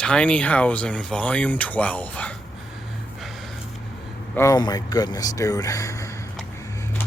Tiny Housinʼ, Volume 12. Oh my goodness, dude.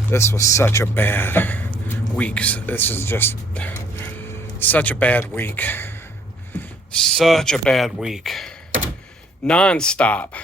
This was such a bad week. This is just such a bad week. Such a bad week. Non-stop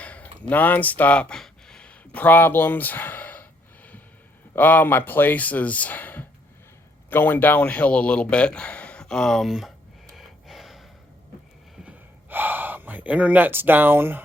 problems. Oh, my place is going downhill a little bit. My internet's down.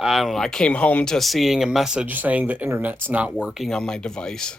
I don't know. I came home to seeing a message saying the internet's not working on my device.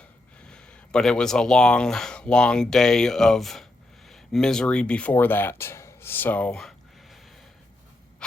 But it was a long, long day of misery before that. So,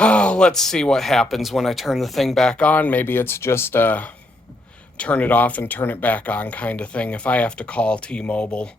let's see what happens when I turn the thing back on. Maybe it's just turn it off and turn it back on kind of thing. If I have to call T-Mobile,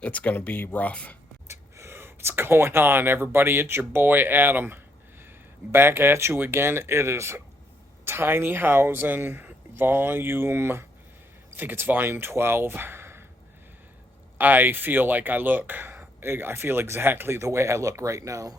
it's going to be rough. What's going on, everybody? It's your boy Adam. Back at you again. It is Tiny Housinʼ, volume, I think it's volume 12. I feel exactly the way I look right now.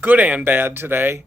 Good and bad today.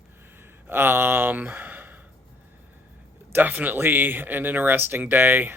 Definitely an interesting day.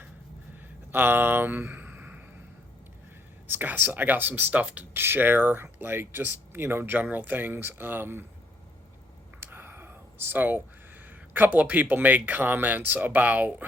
I got some stuff to share, like just, general things. So a couple of people made comments about,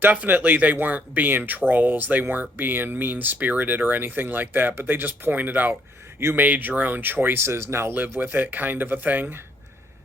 definitely they weren't being trolls, they weren't being mean-spirited or anything like that, but they just pointed out, you made your own choices, now live with it, kind of a thing.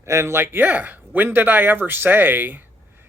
And yeah, when did I ever say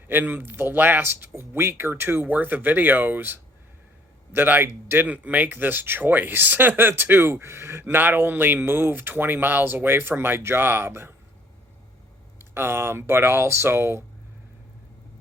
in the last week or two worth of videos that I didn't make this choice to not only move 20 miles away from my job, but also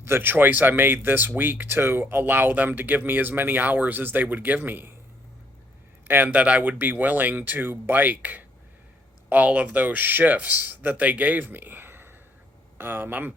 the choice I made this week to allow them to give me as many hours as they would give me, and that I would be willing to bike all of those shifts that they gave me. I'm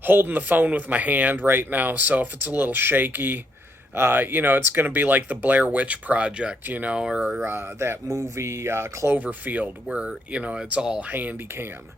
holding the phone with my hand right now, so if it's a little shaky, it's going to be like the Blair Witch Project, or that movie Cloverfield, where, it's all handy cam.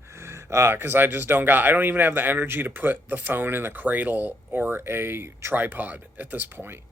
Because I don't even have the energy to put the phone in a cradle or a tripod at this point.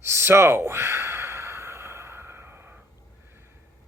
So,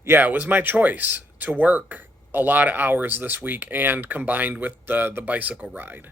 yeah, it was my choice to work a lot of hours this week and combined with the bicycle ride.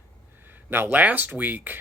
Now, last week,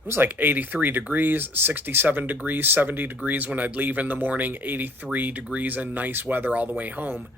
it was like 83 degrees, 67 degrees, 70 degrees when I'd leave in the morning, 83 degrees and nice weather all the way home.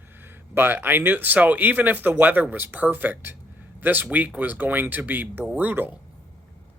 But I knew, so even if the weather was perfect, this week was going to be brutal.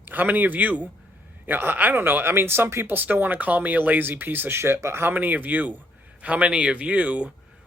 How many of you, I don't know, I mean, some people still want to call me a lazy piece of shit, but how many of you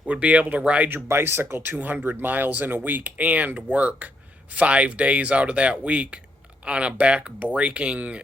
would be able to ride your bicycle 200 miles in a week and work 5 days out of that week on a back-breaking,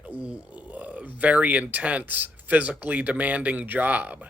very intense, physically demanding job?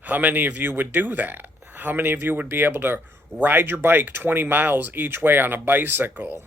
How many of you would do that? How many of you would be able to ride your bike 20 miles each way on a bicycle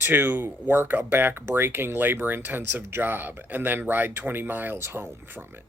to work a back-breaking, labor-intensive job and then ride 20 miles home from it?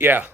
Yeah,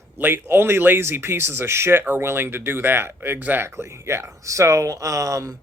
only lazy pieces of shit are willing to do that. Exactly, yeah. So,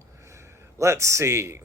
let's see.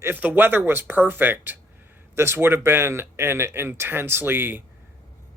If the weather was perfect, this would have been an intensely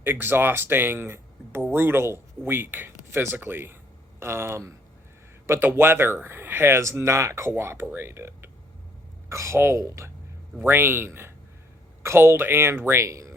exhausting, brutal week physically. But the weather has not cooperated. Cold and rain,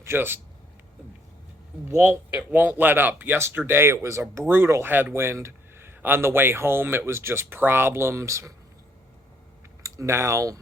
just won't let up. Yesterday it was a brutal headwind. On the way home it was just problems. Now,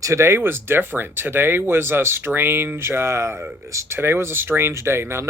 today was different. Today was a strange day. Now, I'm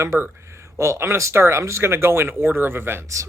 just going to go in order of events.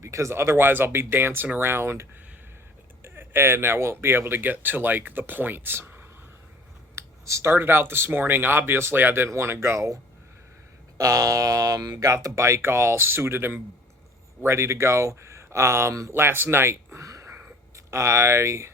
Because otherwise I'll be dancing around and I won't be able to get to the points. Started out this morning. Obviously, I didn't want to go. Got the bike all suited and ready to go. Last night, I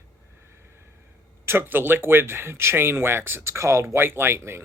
took the liquid chain wax. It's called White Lightning.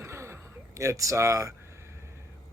It's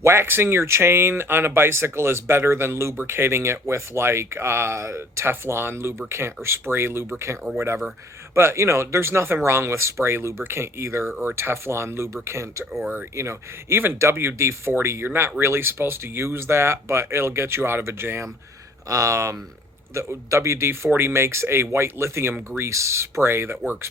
waxing your chain on a bicycle is better than lubricating it with like Teflon lubricant or spray lubricant or whatever. But, there's nothing wrong with spray lubricant either, or Teflon lubricant, or, even WD-40. You're not really supposed to use that, but it'll get you out of a jam. The WD-40 makes a white lithium grease spray that works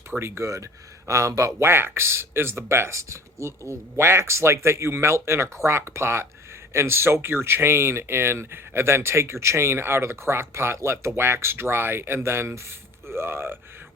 pretty good. But wax is the best. Wax like that you melt in a crock pot and soak your chain in, and then take your chain out of the crock pot, let the wax dry, and then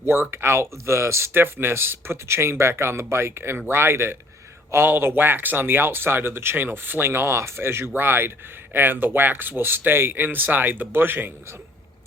work out the stiffness, put the chain back on the bike and ride it. All the wax on the outside of the chain will fling off as you ride, and the wax will stay inside the bushings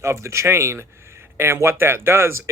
of the chain. And what that does,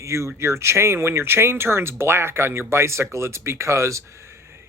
your chain, when your chain turns black on your bicycle, it's because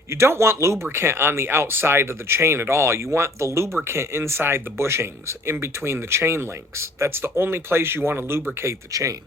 you don't want lubricant on the outside of the chain at all. You want the lubricant inside the bushings, in between the chain links. That's the only place you want to lubricate the chain.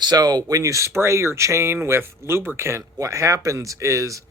So when you spray your chain with lubricant, what happens is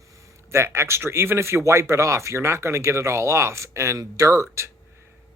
that extra, even if you wipe it off, you're not going to get it all off, and dirt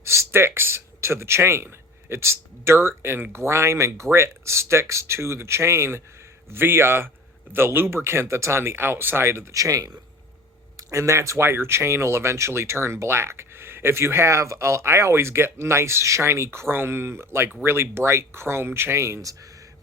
sticks to the chain. It's dirt and grime and grit sticks to the chain via the lubricant that's on the outside of the chain. And that's why your chain will eventually turn black. If you have, I always get nice shiny chrome, like really bright chrome chains,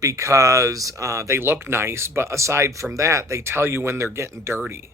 because they look nice, but aside from that, they tell you when they're getting dirty.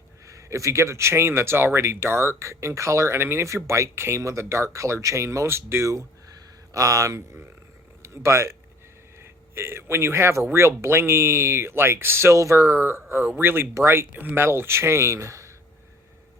If you get a chain that's already dark in color, and I mean, if your bike came with a dark colored chain, most do, but when you have a real blingy, like silver or really bright metal chain,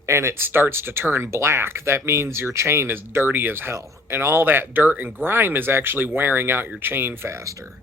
and it starts to turn black, that means your chain is dirty as hell. And all that dirt and grime is actually wearing out your chain faster.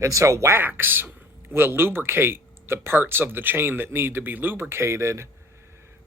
And so wax will lubricate the parts of the chain that need to be lubricated,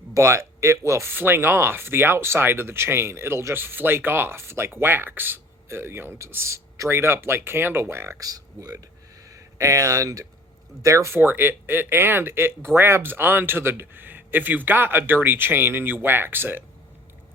but it will fling off the outside of the chain. It'll just flake off like wax, just straight up like candle wax would. And therefore it grabs onto the, if you've got a dirty chain and you wax it,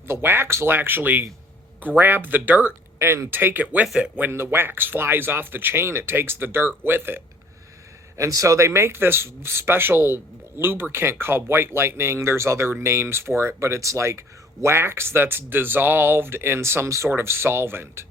the wax will actually grab the dirt and take it with it. When the wax flies off the chain, it takes the dirt with it. And so they make this special lubricant called White Lightning. There's other names for it, but it's like wax that's dissolved in some sort of solvent.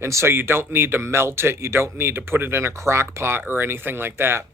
And so you don't need to melt it. You don't need to put it in a crock pot or anything like that.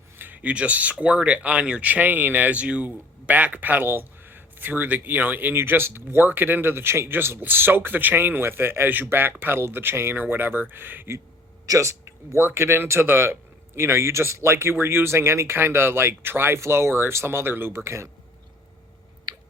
You just squirt it on your chain as you backpedal through the, and you just work it into the chain. Just soak the chain with it as you backpedal the chain or whatever. You just work it into the, you just, like you were using any kind of like Tri-Flow or some other lubricant.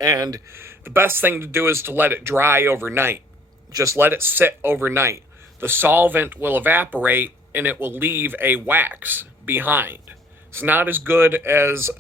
And the best thing to do is to let it dry overnight. Just let it sit overnight. The solvent will evaporate and it will leave a wax behind. It's not as good as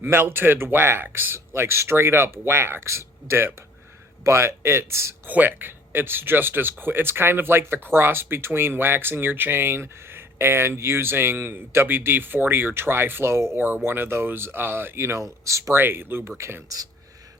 melted wax, like straight up wax dip, but it's quick. It's just as quick. It's kind of like the cross between waxing your chain and using WD-40 or Tri-Flow or one of those, spray lubricants.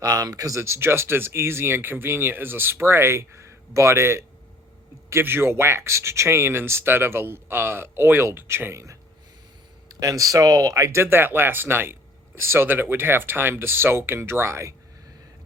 Because it's just as easy and convenient as a spray, but it gives you a waxed chain instead of a oiled chain. And so I did that last night so that it would have time to soak and dry.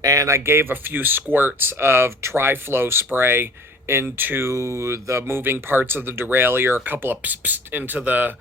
And I gave a few squirts of Tri-Flow spray into the moving parts of the derailleur, a couple of pss into the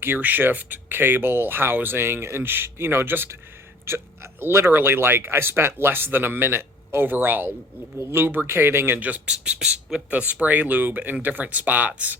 gear shift cable housing, and just literally, like, I spent less than a minute overall lubricating and just pss with the spray lube in different spots,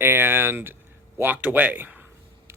and walked away.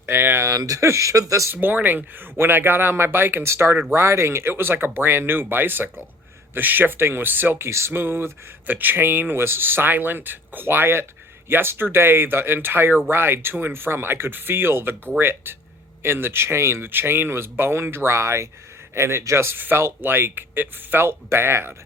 And this morning, when I got on my bike and started riding, it was like a brand new bicycle. The shifting was silky smooth. The chain was silent, quiet. Yesterday, the entire ride to and from, I could feel the grit in the chain. The chain was bone dry, and it just felt bad.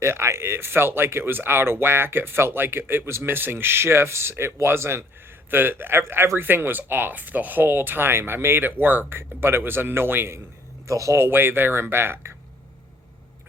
It felt like it was out of whack. It felt like it was missing shifts. It wasn't Everything was off the whole time. I made it work, but it was annoying the whole way there and back.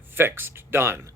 Fixed, done.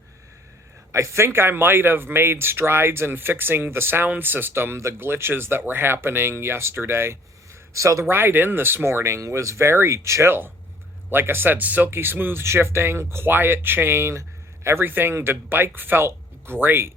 I think I might have made strides in fixing the sound system, the glitches that were happening yesterday. So the ride in this morning was very chill. Like I said, silky smooth shifting, quiet chain, everything. The bike felt great.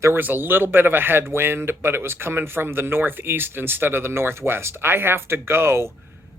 There was a little bit of a headwind, but it was coming from the northeast instead of the northwest. I have to go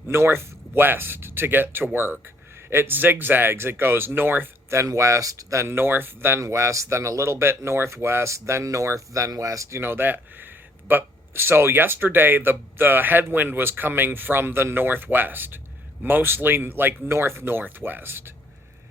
northwest to get to work. It zigzags. It goes north, then west, then north, then west, then a little bit northwest, then north, then west. You know that. But so yesterday, the headwind was coming from the northwest, mostly like northwest,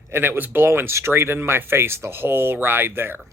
and it was blowing straight in my face the whole ride there.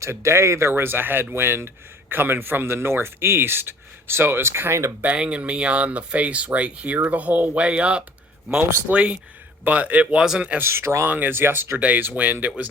Today there was a headwind coming from the northeast, so it was kind of banging me on the face right here the whole way up, mostly. But it wasn't as strong as yesterday's wind. It was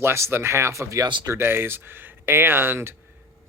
less than half of yesterday's. And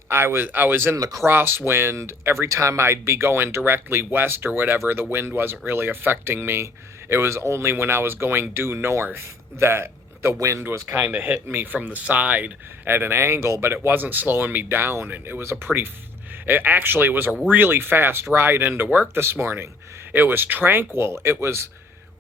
I was in the crosswind. Every time I'd be going directly west or whatever, the wind wasn't really affecting me. It was only when I was going due north that the wind was kind of hitting me from the side at an angle, but it wasn't slowing me down. And it was it was a really fast ride into work this morning. It was tranquil. It was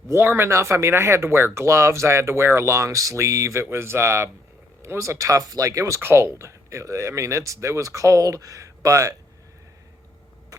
warm enough. I mean, I had to wear gloves. I had to wear a long sleeve. It was a tough, it was cold. It was cold, but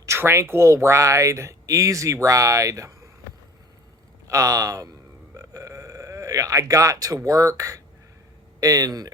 tranquil ride, easy ride. I got to work in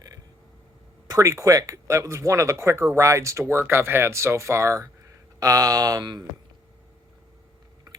pretty quick. That was one of the quicker rides to work I've had so far.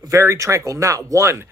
Very tranquil. Not one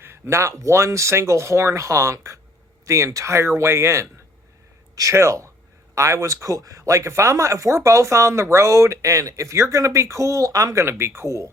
single horn honk the entire way in. Chill. I was cool. Like if we're both on the road, and if you're gonna be cool, I'm gonna be cool.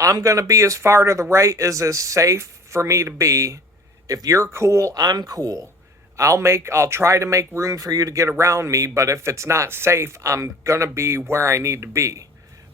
I'm gonna be as far to the right as is safe for me to be. If you're cool, I'm cool. I'll try to make room for you to get around me, but if it's not safe, I'm gonna be where I need to be.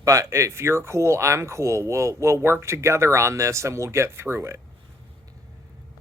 But if you're cool, I'm cool. We'll work together on this and we'll get through it.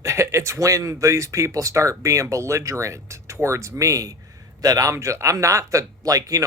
It's when these people start being belligerent towards me that I'm not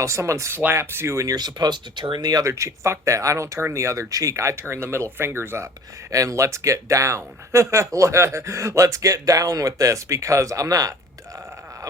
someone slaps you and you're supposed to turn the other cheek. Fuck that. I don't turn the other cheek. I turn the middle fingers up and let's get down. Let's get down with this, because I'm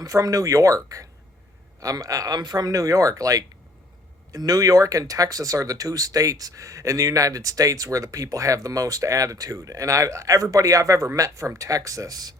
from New York. I'm from New York. Like, New York and Texas are the two states in the United States where the people have the most attitude. And everybody I've ever met from Texas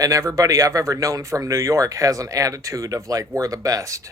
and everybody I've ever known from New York has an attitude of we're the best.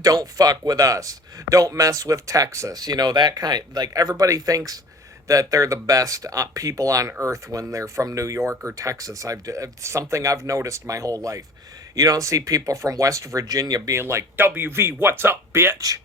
Don't fuck with us. Don't mess with Texas. You know, that kind. Everybody thinks that they're the best people on earth when they're from New York or Texas. It's something I've noticed my whole life. You don't see people from West Virginia being like, WV, what's up, bitch?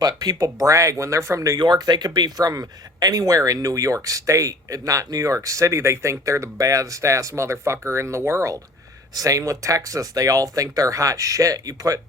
But people brag when they're from New York. They could be from anywhere in New York State, not New York City. They think they're the baddest ass motherfucker in the world. Same with Texas. They all think they're hot shit. You put,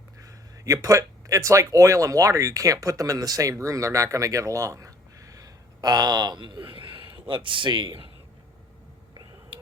it's like oil and water. You can't put them in the same room. They're not going to get along. Let's see.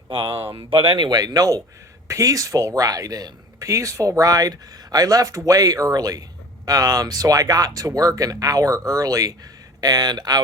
But anyway, no, peaceful ride in. Peaceful ride. I left way early. So I got to work an hour early, and I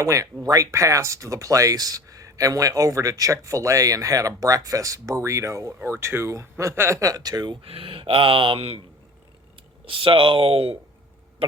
went right past the place and went over to Chick-fil-A and had a breakfast burrito or two. But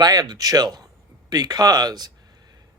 I had to chill because,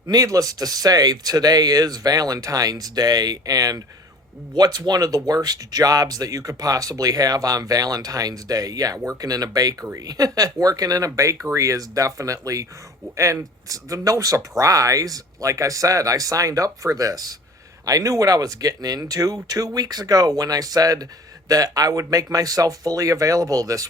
needless to say, today is Valentine's Day, and what's one of the worst jobs that you could possibly have on Valentine's Day? Yeah, working in a bakery. Working in a bakery is definitely, and no surprise. Like I said, I signed up for this. I knew what I was getting into 2 weeks ago when I said that I would make myself fully available this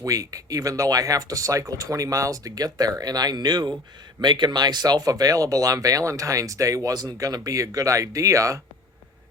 week, even though I have to cycle 20 miles to get there. And I knew making myself available on Valentine's Day wasn't going to be a good idea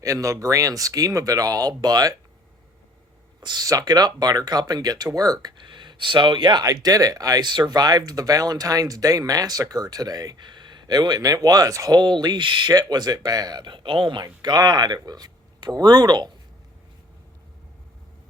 in the grand scheme of it all, but suck it up, buttercup, and get to work. So, yeah, I did it. I survived the Valentine's Day Massacre today. And it was. Holy shit, was it bad. Oh my God, it was brutal.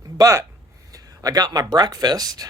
But I got my breakfast.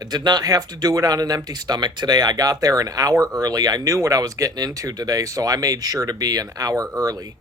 I did not have to do it on an empty stomach today. I got there an hour early. I knew what I was getting into today, so I made sure to be an hour early.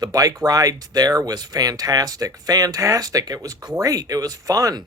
The bike ride there was fantastic. Fantastic. It was great. It was fun.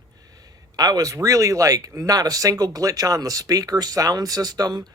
I was really like, not a single glitch on the speaker sound system.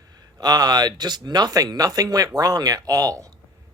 Just nothing. Nothing went wrong at all.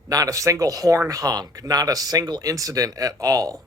Not a single horn honk. Not a single incident at all.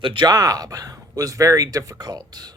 The job was very difficult.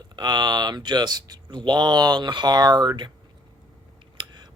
Just long, hard.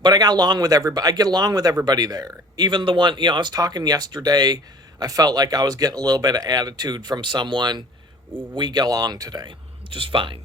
But I got along with everybody. I get along with everybody there. Even the one, I was talking yesterday. I felt like I was getting a little bit of attitude from someone. We get along today. Just fine.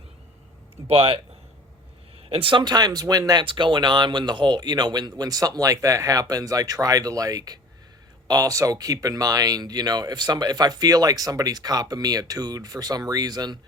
And sometimes when that's going on, when the whole, when something like that happens, I try to like also keep in mind, if I feel like somebody's copping me a tood for some reason,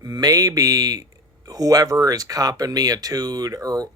maybe whoever is copping me a tood or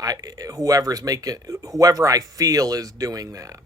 whoever I feel is doing that,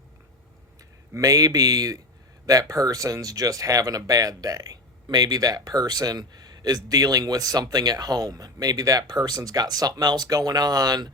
maybe that person's just having a bad day. Maybe that person is dealing with something at home. Maybe that person's got something else going on.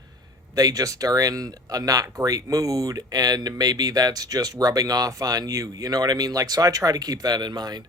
They just are in a not great mood, and maybe that's just rubbing off on you. You know what I mean? Like, so I try to keep that in mind.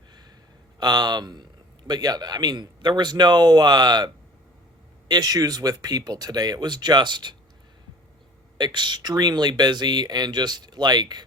But yeah, I mean, there was no issues with people today. It was just extremely busy and just like,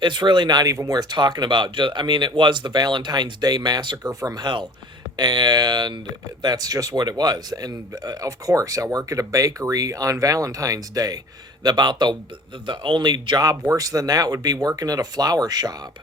it's really not even worth talking about. It was the Valentine's Day Massacre from hell. And that's just what it was. And of course, I work at a bakery on Valentine's Day. About the only job worse than that would be working at a flower shop.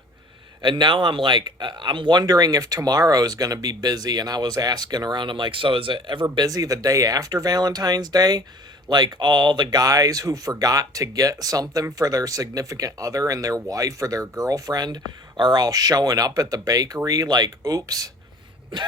And now I'm wondering if tomorrow is going to be busy. And I was asking around, I'm like, so is it ever busy the day after Valentine's Day? Like all the guys who forgot to get something for their significant other and their wife or their girlfriend are all showing up at the bakery like, oops.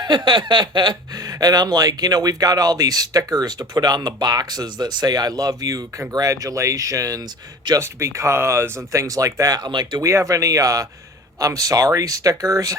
And I'm like, we've got all these stickers to put on the boxes that say, I love you, congratulations, just because, and things like that. I'm like, do we have any, I'm sorry stickers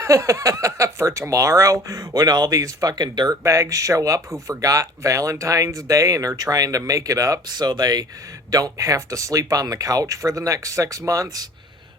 for tomorrow when all these fucking dirtbags show up who forgot Valentine's Day and are trying to make it up so they don't have to sleep on the couch for the next 6 months?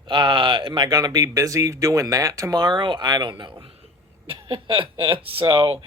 Am I going to be busy doing that tomorrow? I don't know. So,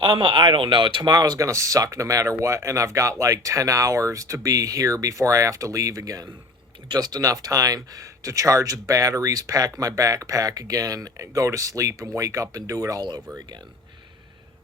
I don't know. Tomorrow's going to suck no matter what, and I've got like 10 hours to be here before I have to leave again. Just enough time to charge the batteries, pack my backpack again, and go to sleep and wake up and do it all over again.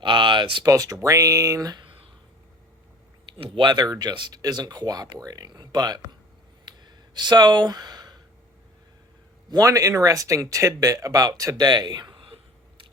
It's supposed to rain. The weather just isn't cooperating. But, so, one interesting tidbit about today.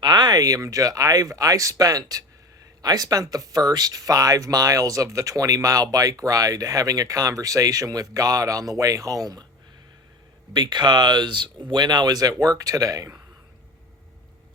I spent the first 5 miles of the 20-mile bike ride having a conversation with God on the way home. Because when I was at work today,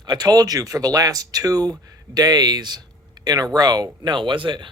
I told you for the last 2 days in a row, no, was it?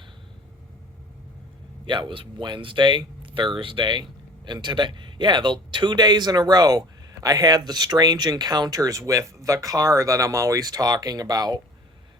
Yeah, it was Wednesday, Thursday, and today. Yeah, the 2 days in a row, I had the strange encounters with the car that I'm always talking about,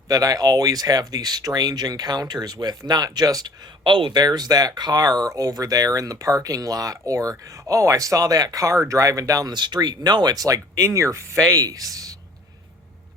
that I always have these strange encounters with. Not just, oh, there's that car over there in the parking lot, or, oh, I saw that car driving down the street. No, it's like in your face.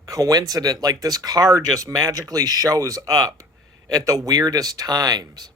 Coincident, like this car just magically shows up at the weirdest times.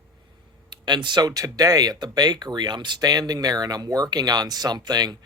And so today at the bakery, I'm standing there and I'm working on something.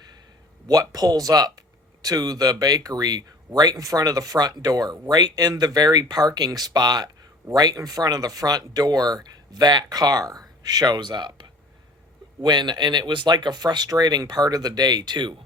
What pulls up to the bakery right in front of the front door, right in the very parking spot, right in front of the front door, that car shows up. And it was like a frustrating part of the day too.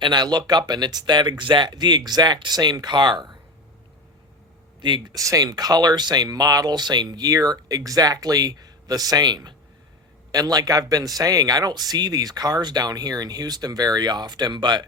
And I look up and it's the exact same car. The same color, same model, same year, exactly the same. And like I've been saying, I don't see these cars down here in Houston very often, but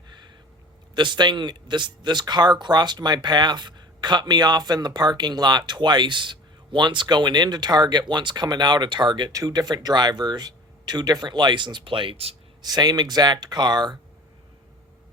This car crossed my path, cut me off in the parking lot twice, once going into Target, once coming out of Target, two different drivers, two different license plates, same exact car,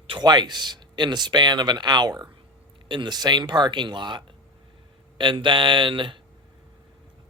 twice in the span of an hour in the same parking lot. And then,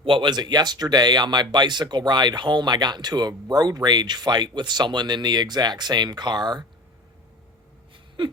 what was it, yesterday on my bicycle ride home, I got into a road rage fight with someone in the exact same car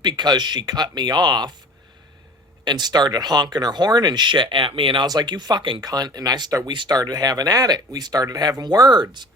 because she cut me off and started honking her horn and shit at me, and I was like, you fucking cunt, and we started having at it. We started having words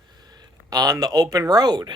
on the open road.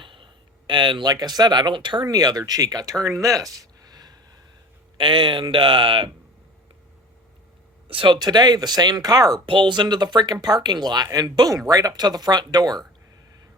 And like I said, I don't turn the other cheek, I turn this. And so today, the same car pulls into the freaking parking lot and boom, right up to the front door.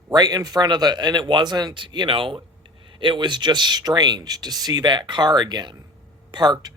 Right in front of and it wasn't, it was just strange to see that car again. Parked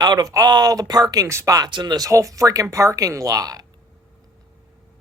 out of all the parking spots in this whole freaking parking lot.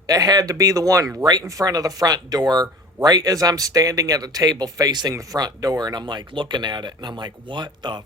It had to be the one right in front of the front door, right as I'm standing at a table facing the front door, and I'm like looking at it, and I'm like, what the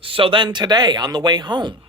So then today, on the way home,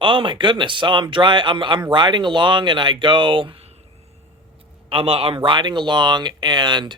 oh my goodness, so I'm riding along, and I'm riding along, and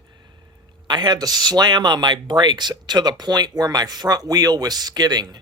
I had to slam on my brakes to the point where my front wheel was skidding.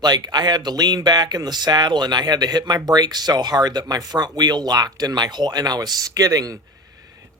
Like, I had to lean back in the saddle, and I had to hit my brakes so hard that my front wheel locked in and I was skidding.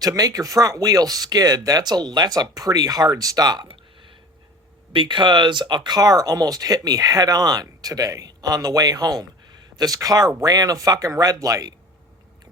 To make your front wheel skid, that's a pretty hard stop. Because a car almost hit me head on today on the way home. This car ran a fucking red light.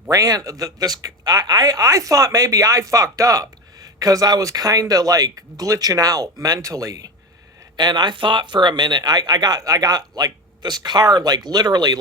I thought maybe I fucked up, because I was kind of like glitching out mentally. And I thought for a minute, I got like this car, like literally,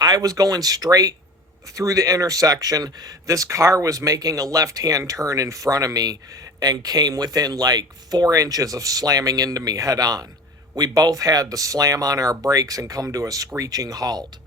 I was going straight through the intersection. This car was making a left-hand turn in front of me and came within like 4 inches of slamming into me head on. We both had to slam on our brakes and come to a screeching halt.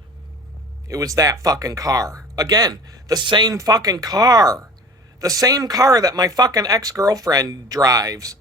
It was that fucking car. Again, the same fucking car. The same car that my fucking ex-girlfriend drives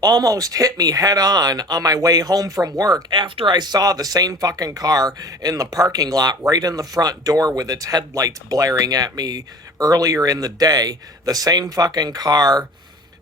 almost hit me head on my way home from work after I saw the same fucking car in the parking lot right in the front door with its headlights blaring at me earlier in the day. The same fucking car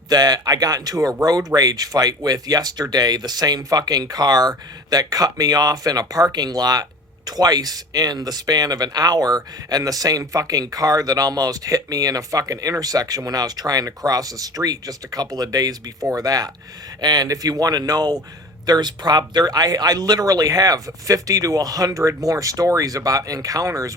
that I got into a road rage fight with yesterday. The same fucking car that cut me off in a parking lot twice in the span of an hour, and the same fucking car that almost hit me in a fucking intersection when I was trying to cross the street just a couple of days before that. And if you want to know, I literally have 50 to 100 more stories about encounters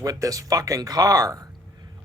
with this fucking car.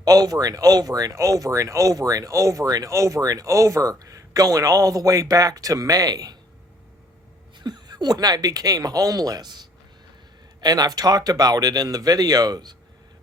Over and over and over and over and over and over and over, going all the way back to May when I became homeless. And I've talked about it in the videos.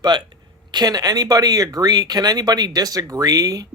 But can anybody agree? Can anybody disagree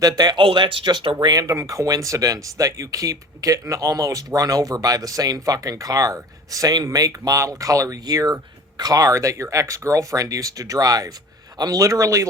that that's just a random coincidence that you keep getting almost run over by the same fucking car? Same make, model, color, year car that your ex-girlfriend used to drive. I'm literally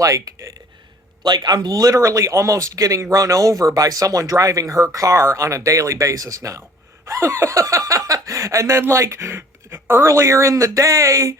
I'm literally almost getting run over by someone driving her car on a daily basis now. And then earlier in the day,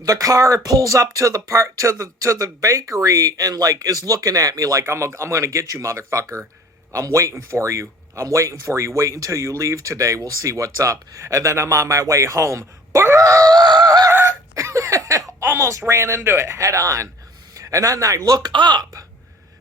the car pulls up to the bakery and is looking at me like I'm gonna get you, motherfucker. I'm waiting for you. Wait until you leave today. We'll see what's up. And then I'm on my way home. Almost ran into it head on. And then I look up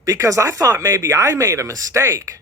because I thought maybe I made a mistake.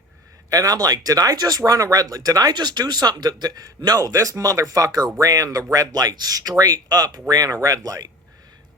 And I'm like, did I just run a red light? Did I just do something? No, this motherfucker ran the red light, straight up ran a red light,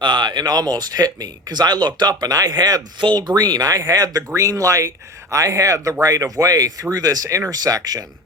and almost hit me. Because I looked up and I had full green. I had the green light. I had the right of way through this intersection.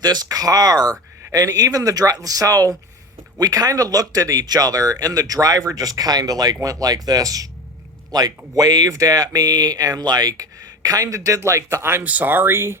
This car, and even the driver. So we kind of looked at each other, and the driver just kind of went like this, waved at me, and kind of did the I'm sorry,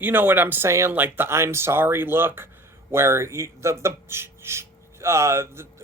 you know what I'm saying, the I'm sorry look, where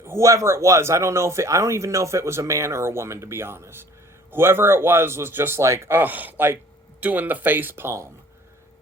whoever it was, I don't even know if it was a man or a woman, to be honest. Whoever it was just like, oh, like doing the face palm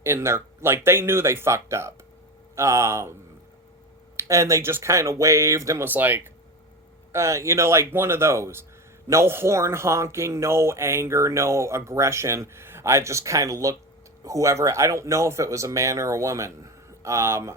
in their, like they knew they fucked up. And they just kind of waved and was like, like one of those. No horn honking, no anger, no aggression. I just kind of looked, whoever, I don't know if it was a man or a woman. I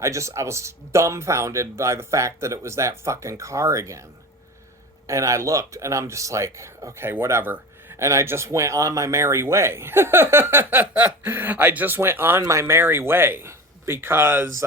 was dumbfounded by the fact that it was that fucking car again. And I looked, and I'm just like, okay, whatever. And I just went on my merry way. I just went on my merry way because,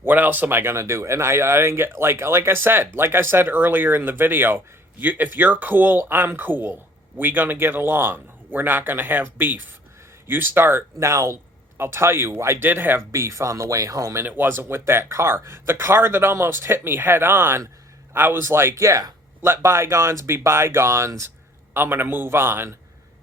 what else am I gonna do? And I didn't get, like I said earlier in the video, if you're cool, I'm cool. We gonna get along. We're not gonna have beef. You start now. I'll tell you, I did have beef on the way home, and it wasn't with that car. The car that almost hit me head on, I was like, yeah, let bygones be bygones. I'm gonna move on.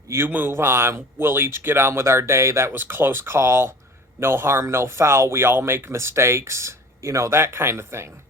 You move on. We'll each get on with our day. That was close call. No harm, no foul. We all make mistakes. That kind of thing.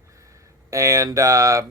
And I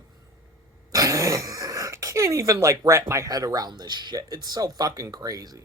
can't even wrap my head around this shit. It's so fucking crazy.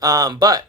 But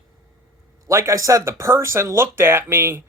like I said, the person looked at me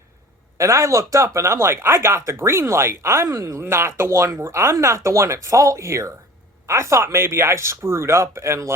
and I looked up and I'm like, I got the green light. I'm not the one at fault here. I thought maybe I screwed up and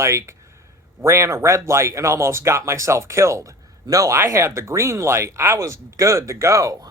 ran a red light and almost got myself killed. No, I had the green light. I was good to go.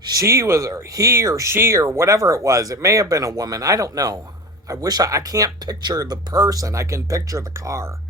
He or she or whatever it was. It may have been a woman. I don't know. I can't picture the person. I can picture the car.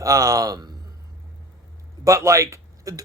But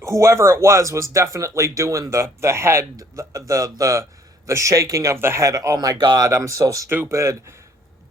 whoever it was definitely doing the head, the shaking of the head. Oh my God, I'm so stupid.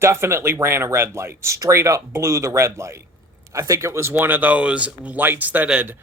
Definitely ran a red light. Straight up blew the red light. I think it was one of those lights that had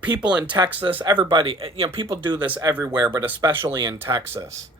people in Texas, everybody, people do this everywhere, but especially in Texas.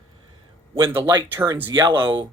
When the light turns yellow,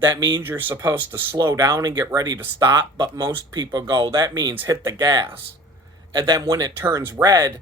that means you're supposed to slow down and get ready to stop, but most people go, that means hit the gas. And then when it turns red,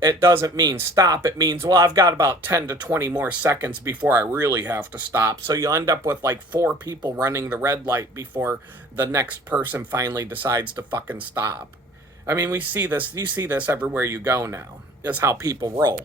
it doesn't mean stop. It means, well, I've got about 10 to 20 more seconds before I really have to stop. So you end up with 4 people running the red light before the next person finally decides to fucking stop. I mean, you see this everywhere you go now. That's how people roll.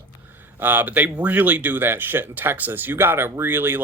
But they really do that shit in Texas. You gotta really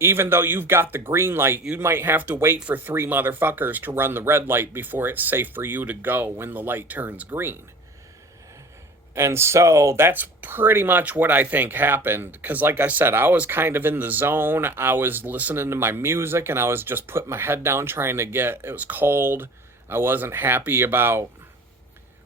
even though you've got the green light, you might have to wait for 3 motherfuckers to run the red light before it's safe for you to go when the light turns green. And so that's pretty much what I think happened. Because like I said, I was kind of in the zone. I was listening to my music and I was just putting my head down trying to it was cold. I wasn't happy about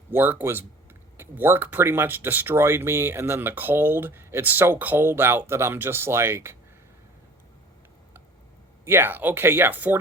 work pretty much destroyed me. And then the cold, it's so cold out that I'm just 40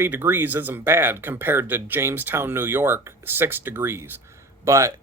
degrees isn't bad compared to Jamestown, New York, 6 degrees. But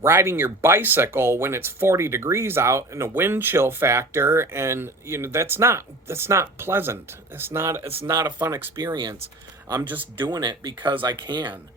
riding your bicycle when it's 40 degrees out and a wind chill factor, and that's not pleasant. It's not a fun experience. I'm just doing it because I can.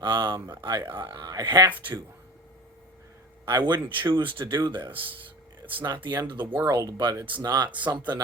I have to. I wouldn't choose to do this. It's not the end of the world, but it's not something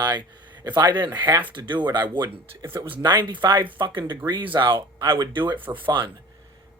if I didn't have to do it, I wouldn't. If it was 95 fucking degrees out, I would do it for fun.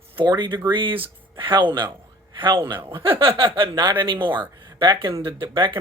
40 degrees? Hell no. Hell no. Not anymore. Back in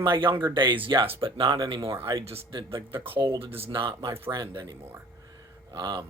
my younger days, yes, but not anymore. I just the cold is not my friend anymore. I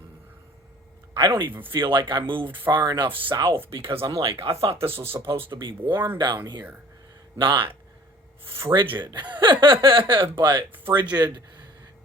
don't even feel like I moved far enough south because I'm I thought this was supposed to be warm down here, not frigid. But frigid,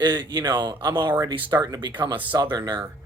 I'm already starting to become a southerner.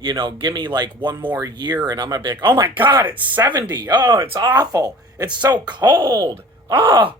Give me one more year and I'm gonna be like, oh my God, it's 70. Oh, it's awful. It's so cold. Oh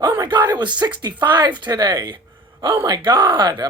my God, it was 65 today. Oh my God,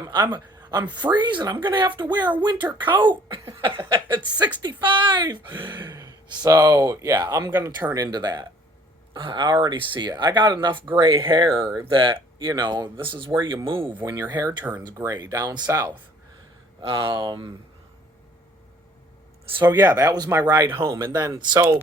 I'm freezing. I'm gonna have to wear a winter coat. It's 65. So yeah, I'm gonna turn into that. I already see it. I got enough gray hair that, this is where you move when your hair turns gray down south. So yeah, that was my ride home. And then, so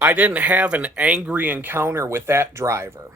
I didn't have an angry encounter with that driver.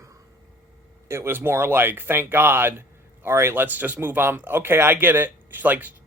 It was more thank God. All right, let's just move on. Okay, I get it.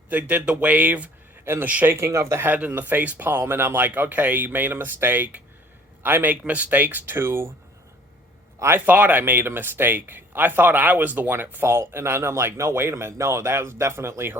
They did the wave. and the shaking of the head and the face palm, and I'm like, okay, you made a mistake. I make mistakes too. I thought I made a mistake. I thought I was the one at fault, and then I'm like, no, wait a minute, no, that was definitely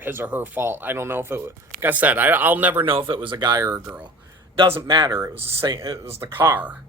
his or her fault. I don't know if it was, like I said, I'll never know if it was a guy or a girl. Doesn't matter. It was the same. It was the car.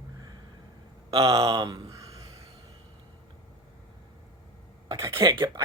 Like I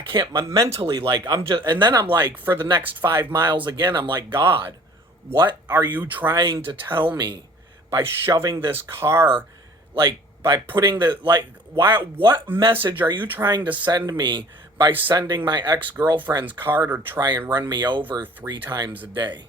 can't mentally, like, I'm just, and then I'm like, for the next 5 miles again, I'm like, God, what are you trying to tell me by shoving this car, like, by putting the, like, what message are you trying to send me by sending my ex-girlfriend's car to try and run me over 3 times a day?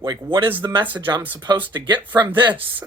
Like, what is the message I'm supposed to get from this?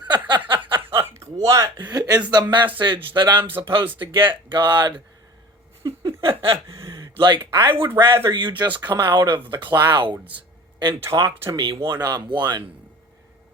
Like, what is the message that I'm supposed to get, God? Like, I would rather you just come out of the clouds and talk to me one-on-one.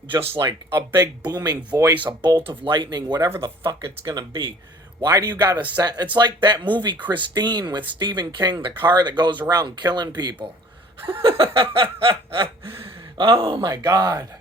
Just like a big booming voice, a bolt of lightning, whatever the fuck it's gonna be. Why do you gotta set... It's like that movie Christine with Stephen King, the car that goes around killing people. Oh my God.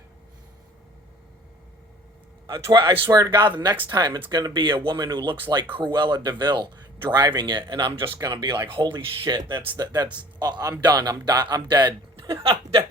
I swear to God, the next time it's gonna be a woman who looks like Cruella de Vil driving it, and I'm just gonna be like, holy shit, that's I'm done. I'm dead. I'm dead.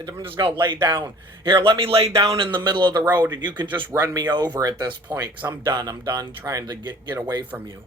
I'm just gonna lay down. Here, let me lay down in the middle of the road, and you can just run me over at this point, because I'm done. I'm done trying to get away from you.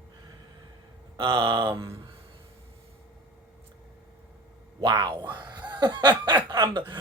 Wow.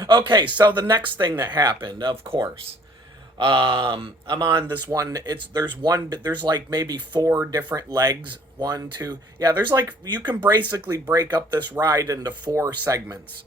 Okay, so the next thing that happened, of course, I'm on this one. There's like maybe 4 different legs. 1, 2. Yeah, there's like, you can basically break up this ride into 4 segments.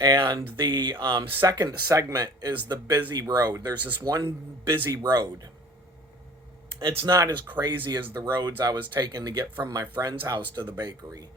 And the second segment is the busy road. There's this one busy road. It's not as crazy as the roads I was taking to get from my friend's house to the bakery.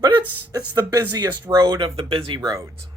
But it's the busiest road of the busy roads.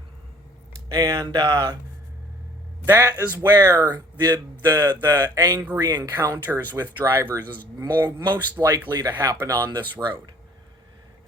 And that is where the angry encounters with drivers is most likely to happen on this road.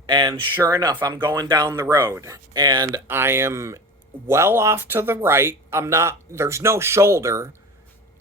And sure enough, I'm going down the road, and I am well off to the right. There's no shoulder,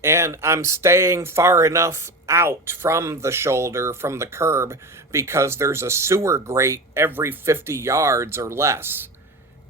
and I'm staying far enough out from the shoulder, from the curb, because there's a sewer grate every 50 yards or less.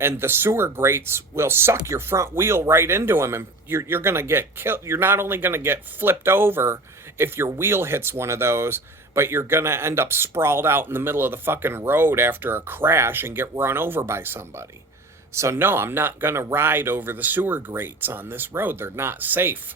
And the sewer grates will suck your front wheel right into them, and you're going to get killed. You're not only going to get flipped over if your wheel hits one of those, but you're going to end up sprawled out in the middle of the fucking road after a crash and get run over by somebody. So no, I'm not going to ride over the sewer grates on this road. They're not safe.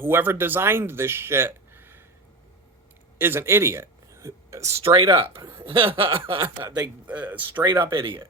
Whoever designed this shit is an idiot. Straight up. Straight up idiot.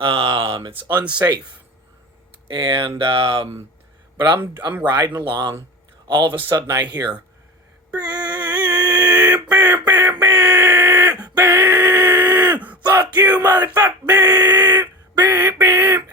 It's unsafe. And but I'm riding along. All of a sudden I hear, fuck you, motherfucker.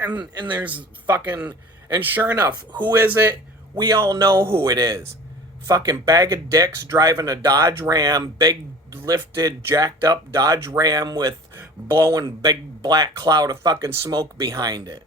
And there's fucking, and sure enough, who is it? We all know who it is. Fucking bag of dicks driving a Dodge Ram, big lifted, jacked up Dodge Ram with blowing big black cloud of fucking smoke behind it.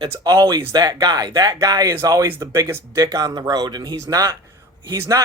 It's always that guy. That guy is always the biggest dick on the road, and he's not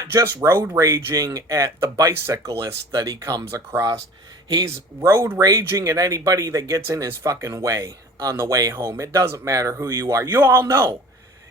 just road raging at the bicyclist that he comes across. He's road raging at anybody that gets in his fucking way on the way home. It doesn't matter who you are. You all know.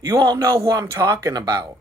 You all know who I'm talking about.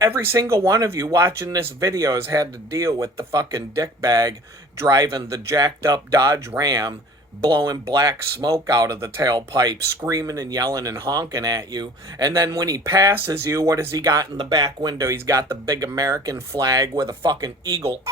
Every single one of you watching this video has had to deal with the fucking dickbag driving the jacked up Dodge Ram, blowing black smoke out of the tailpipe, screaming and yelling and honking at you. And then when he passes you, what has he got in the back window? He's got the big American flag with a fucking eagle,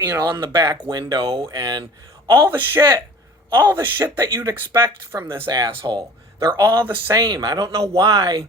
on the back window, and all the shit that you'd expect from this asshole. They're all the same. I don't know why.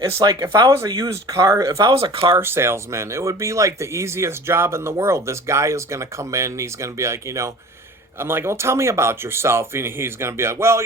It's like, if I was a car salesman, it would be like the easiest job in the world. This guy is going to come in and he's going to be like, I'm like, well, tell me about yourself. And he's going to be like, well,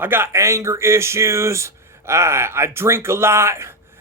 I got anger issues. I drink a lot.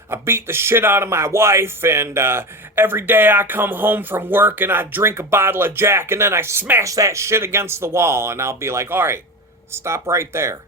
I beat the shit out of my wife. And every day I come home from work and I drink a bottle of Jack and then I smash that shit against the wall. And I'll be like, all right, stop right there.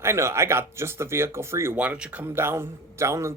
I know, I got just the vehicle for you. Why don't you come down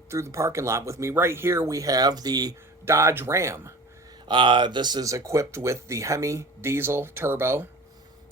through the parking lot with me? Right here we have the Dodge Ram. This is equipped with the Hemi diesel turbo.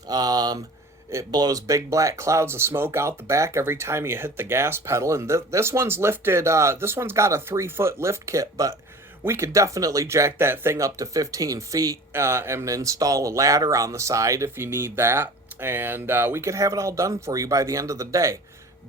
Um, it blows big black clouds of smoke out the back every time you hit the gas pedal. And this one's lifted. This one's got a 3-foot lift kit, but we could definitely jack that thing up to 15 feet and install a ladder on the side if you need that. And we could have it all done for you by the end of the day.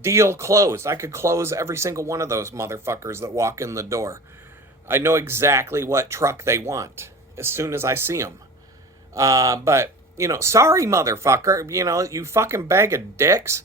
Deal closed. I could close every single one of those motherfuckers that walk in the door. I know exactly what truck they want as soon as I see them. But, sorry, motherfucker. You fucking bag of dicks.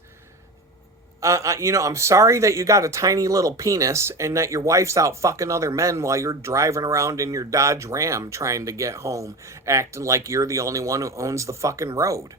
I'm sorry that you got a tiny little penis and that your wife's out fucking other men while you're driving around in your Dodge Ram trying to get home, acting like you're the only one who owns the fucking road.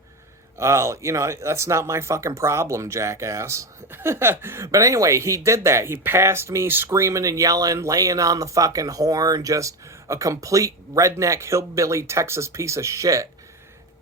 That's not my fucking problem, jackass. But anyway, he did that. He passed me screaming and yelling, laying on the fucking horn, just a complete redneck hillbilly Texas piece of shit.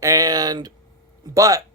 But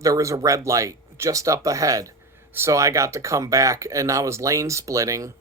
there was a red light just up ahead. So I got to come back and I was lane splitting.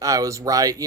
I was right,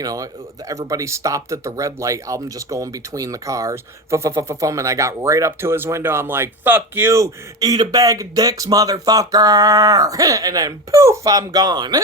everybody stopped at the red light. I'm just going between the cars. And I got right up to his window. I'm like, fuck you, eat a bag of dicks, motherfucker. And then poof, I'm gone.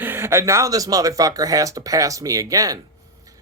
And now this motherfucker has to pass me again.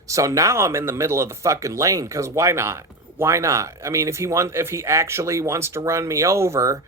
So now I'm in the middle of the fucking lane, because why not? Why not? I mean, if he actually wants to run me over,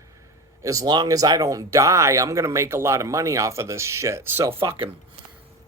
as long as I don't die, I'm going to make a lot of money off of this shit. So fuck him.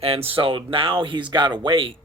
And so now he's got to wait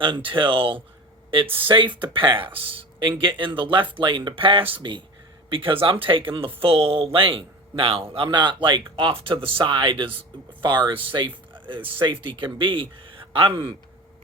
until it's safe to pass and get in the left lane to pass me, because I'm taking the full lane now. I'm not like off to the side as far as safety can be. I'm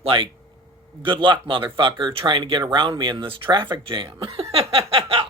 like, good luck, motherfucker, trying to get around me in this traffic jam.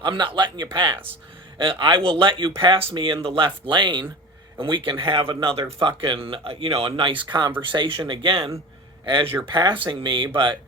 I'm not letting you pass. And I will let you pass me in the left lane, and we can have another fucking, a nice conversation again as you're passing me, but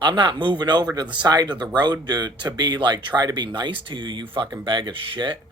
I'm not moving over to the side of the road to be like, try to be nice to you, you fucking bag of shit.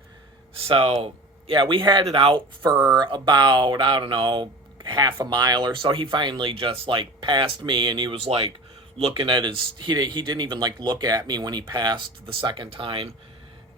So, yeah, we had it out for about, I don't know, half a mile or so. He finally just like passed me, and he was like looking at he didn't even like look at me when he passed the second time.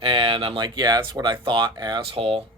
And I'm like, yeah, that's what I thought, asshole.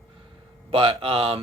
But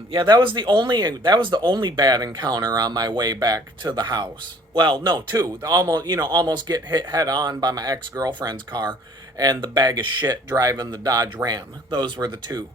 yeah, that was the only bad encounter on my way back to the house. Well, no, two. Almost get hit head on by my ex-girlfriend's car, and the bag of shit driving the Dodge Ram. Those were the two.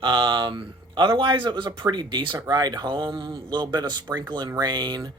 Otherwise, it was a pretty decent ride home. A little bit of sprinkling rain,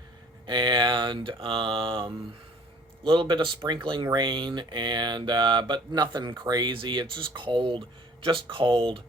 and but nothing crazy. It's just cold.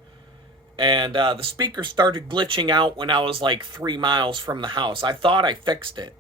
And the speaker started glitching out when I was like 3 miles from the house. I thought I fixed it,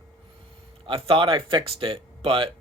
but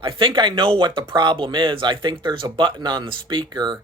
I think I know what the problem is. I think there's a button on the speaker.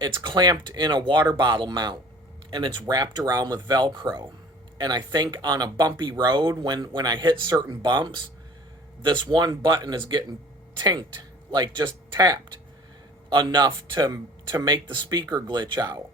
It's clamped in a water bottle mount, and it's wrapped around with Velcro. And I think on a bumpy road, when I hit certain bumps, this one button is getting tinked, like just tapped enough to make the speaker glitch out.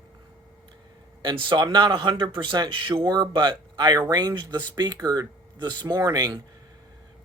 And so I'm not 100% sure, but I arranged the speaker this morning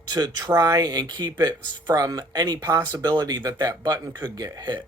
to try and keep it from any possibility that button could get hit.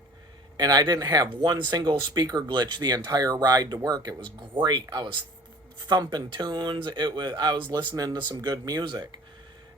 And I didn't have one single speaker glitch the entire ride to work. It was great. I was thumping tunes. I was listening to some good music.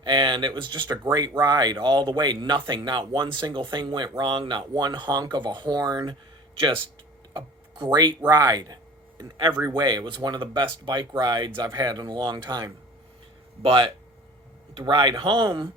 And it was just a great ride all the way. Not one single thing went wrong. Not one honk of a horn. Just a great ride in every way. It was one of the best bike rides I've had in a long time. But the ride home,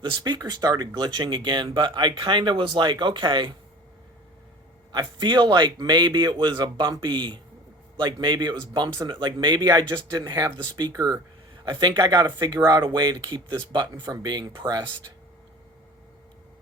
the speaker started glitching again. But I kind of was like, okay, I feel like maybe it was a bumpy, like maybe it was bumps in it. Like maybe I just didn't have the speaker. I think I got to figure out a way to keep this button from being pressed,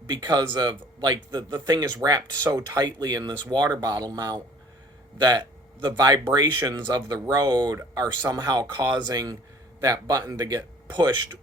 because of like the thing is wrapped so tightly in this water bottle mount that the vibrations of the road are somehow causing that button to get pushed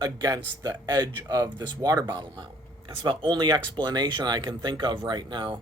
against the edge of this water bottle mount. That's the only explanation I can think of right now.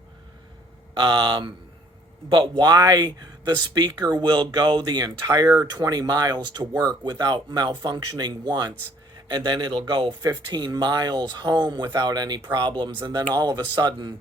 But why the speaker will go the entire 20 miles to work without malfunctioning once, and then it'll go 15 miles home without any problems, and then all of a sudden,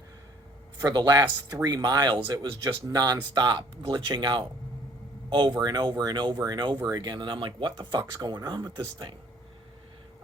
for the last 3 miles, it was just nonstop glitching out over and over and over and over again. And I'm like, what the fuck's going on with this thing?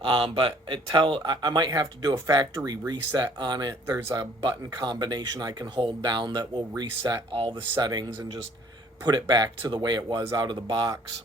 But I might have to do a factory reset on it. There's a button combination I can hold down that will reset all the settings and just put it back to the way it was out of the box.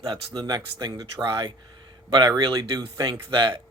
That's the next thing to try. But I really do think that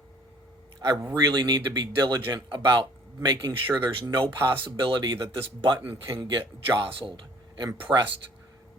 I really need to be diligent about making sure there's no possibility that this button can get jostled and pressed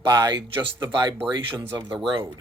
by just the vibrations of the road.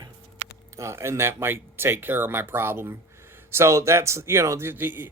And that might take care of my problem. So that's, I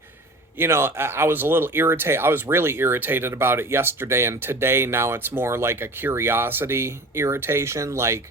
was a little irritated. I was really irritated about it yesterday, and today now it's more like a curiosity irritation. Like,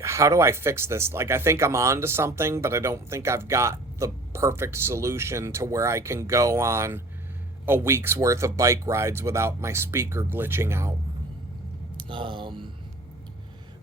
how do I fix this? Like, I think I'm on to something, but I don't think I've got the perfect solution to where I can go on a week's worth of bike rides without my speaker glitching out.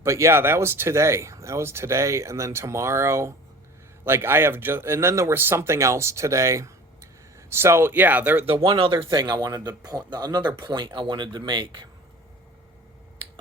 But yeah, that was today. And then tomorrow, and then there was something else today. So yeah, the one other thing another point I wanted to make.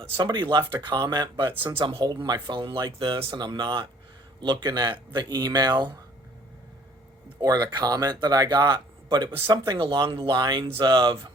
Somebody left a comment, but since I'm holding my phone like this and I'm not looking at the email or the comment that I got, but it was something along the lines of,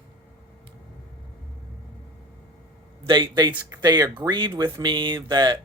They agreed with me that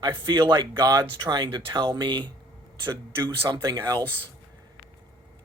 I feel like God's trying to tell me to do something else,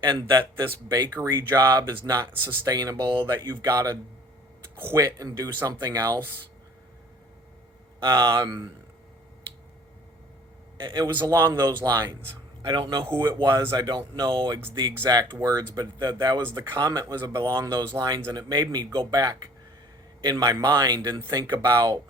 and that this bakery job is not sustainable, that you've got to quit and do something else. It was along those lines. I don't know who it was. I don't know the exact words, but that was the comment was along those lines, and it made me go back in my mind and think about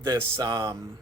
this. I've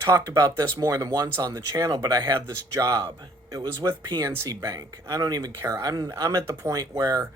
talked about this more than once on the channel, but I had this job. It was with PNC Bank. I don't even care. I'm at the point where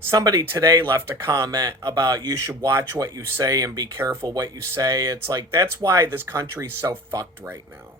somebody today left a comment about you should watch what you say and be careful what you say. It's like, that's why this country's so fucked right now.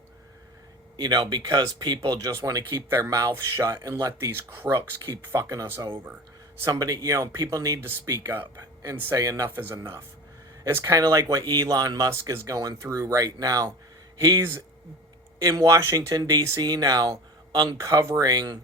Because people just want to keep their mouth shut and let these crooks keep fucking us over. People need to speak up and say enough is enough. It's kind of like what Elon Musk is going through right now. He's in Washington, D.C. now, uncovering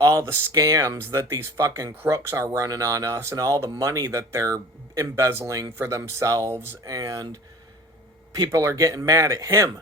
all the scams that these fucking crooks are running on us and all the money that they're embezzling for themselves, and people are getting mad at him.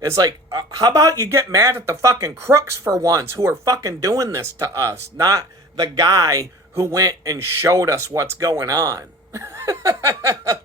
It's like, how about you get mad at the fucking crooks for once who are fucking doing this to us, not the guy who went and showed us what's going on.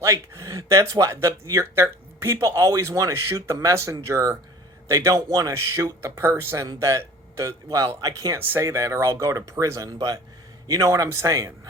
Like, that's why people always want to shoot the messenger. They don't want to shoot the person well, I can't say that or I'll go to prison, but you know what I'm saying.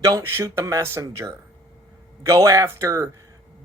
Don't shoot the messenger. Go after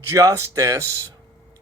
justice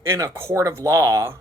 in a court of law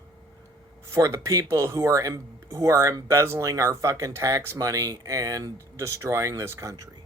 for the people who are embezzling our fucking tax money and destroying this country.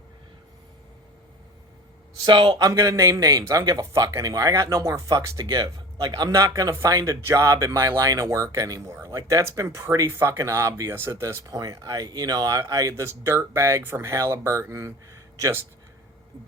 So I'm gonna name names. I don't give a fuck anymore. I got no more fucks to give. Like, I'm not gonna find a job in my line of work anymore. Like, that's been pretty fucking obvious at this point. This dirtbag from Halliburton just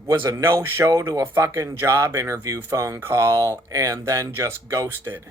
was a no-show to a fucking job interview phone call and then just ghosted.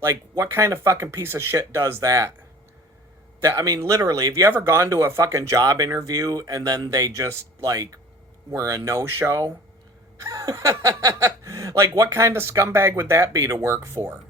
Like, what kind of fucking piece of shit does that? Literally, have you ever gone to a fucking job interview and then they just, were a no-show? Like, what kind of scumbag would that be to work for?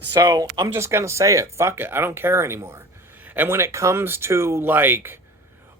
So, I'm just gonna say it. Fuck it. I don't care anymore. And when it comes to,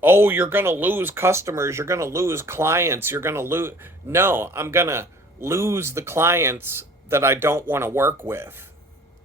oh, you're going to lose customers, you're going to lose clients, you're going to lose... No, I'm going to lose the clients that I don't want to work with.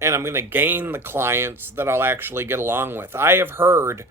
And I'm going to gain the clients that I'll actually get along with. I have heard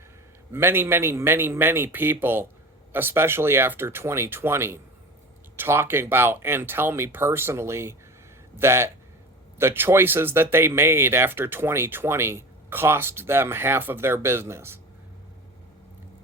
many, many, many, many people, especially after 2020, talking about and tell me personally that the choices that they made after 2020 cost them half of their business.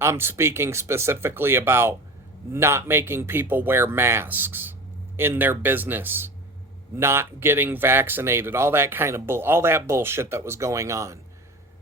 I'm speaking specifically about not making people wear masks in their business, not getting vaccinated, all that kind of all that bullshit that was going on.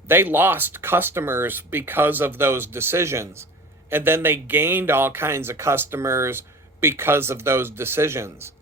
They lost customers because of those decisions, and then they gained all kinds of customers because of those decisions.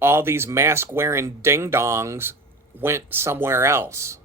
All these mask wearing ding dongs went somewhere else.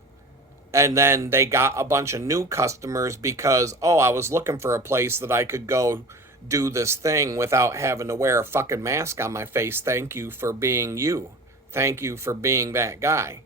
And then they got a bunch of new customers because, oh, I was looking for a place that I could go do this thing without having to wear a fucking mask on my face. Thank you for being you. Thank you for being that guy.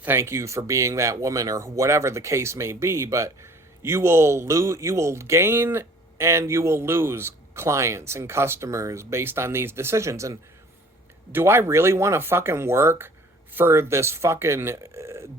Thank you for being that woman, or whatever the case may be. But you will gain and you will lose clients and customers based on these decisions. And do I really want to fucking work for this fucking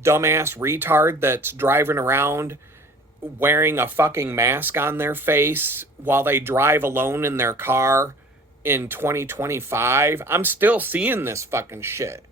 dumbass retard that's driving around wearing a fucking mask on their face while they drive alone in their car in 2025? I'm still seeing this fucking shit.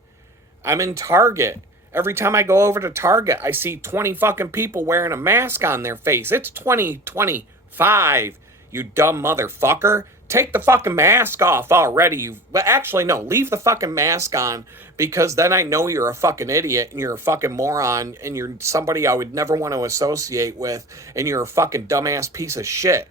I'm in Target. Every time I go over to Target, I see 20 fucking people wearing a mask on their face. It's 2025, you dumb motherfucker. Take the fucking mask off already. But actually, no, leave the fucking mask on, because then I know you're a fucking idiot and you're a fucking moron and you're somebody I would never want to associate with, and you're a fucking dumbass piece of shit.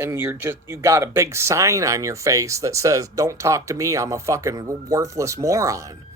And you got a big sign on your face that says, "Don't talk to me, I'm a fucking worthless moron."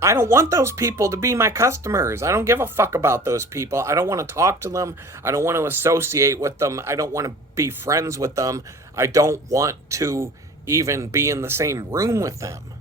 I don't want those people to be my customers. I don't give a fuck about those people. I don't want to talk to them. I don't want to associate with them. I don't want to be friends with them. I don't want to even be in the same room with them.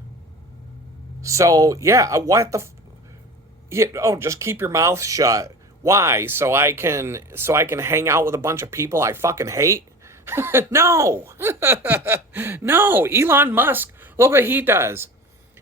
So, yeah, just keep your mouth shut. Why? So I can hang out with a bunch of people I fucking hate? No. No, Elon Musk, look what he does.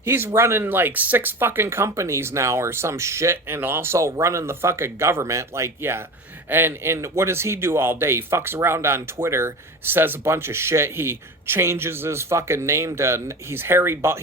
He's running like 6 fucking companies now or some shit, and also running the fucking government. Like, yeah. And what does he do all day? He fucks around on Twitter, says a bunch of shit. He changes his fucking name to, he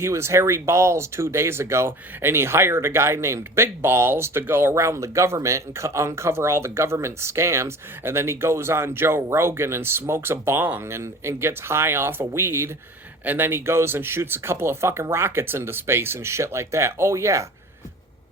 was Harry Balls 2 days ago, and he hired a guy named Big Balls to go around the government and uncover all the government scams. And then he goes on Joe Rogan and smokes a bong and gets high off of weed. And then he goes and shoots a couple of fucking rockets into space and shit like that. Oh, yeah.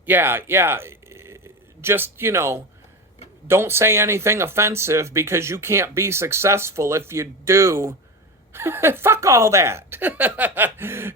Yeah. Just, don't say anything offensive, because you can't be successful if you do. Fuck all that.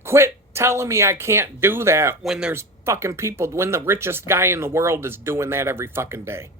Quit telling me I can't do that when there's fucking people, when the richest guy in the world is doing that every fucking day.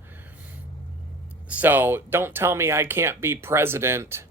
So don't tell me I can't be president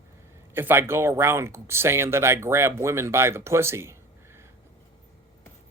if I go around saying that I grab women by the pussy.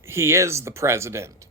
He is the president.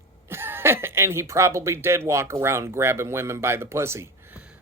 And he probably did walk around grabbing women by the pussy.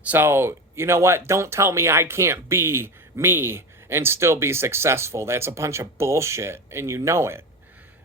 So, you know what? Don't tell me I can't be me and still be successful. That's a bunch of bullshit, and you know it.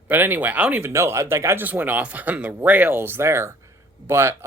But anyway, I don't even know. I just went off on the rails there. But,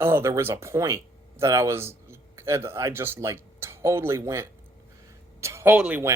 there was a point that I just totally went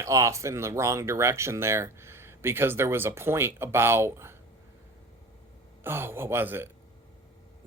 off in the wrong direction there, because there was a point about, what was it?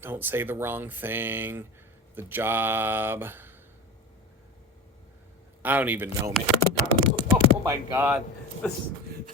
Don't say the wrong thing. The job. I don't even know, man. Oh my God.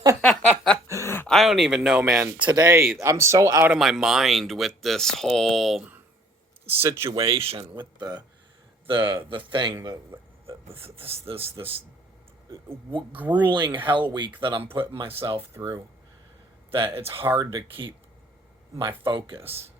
I don't even know, man. Today, I'm so out of my mind with this whole situation, with the thing, this grueling hell week that I'm putting myself through, that it's hard to keep my focus.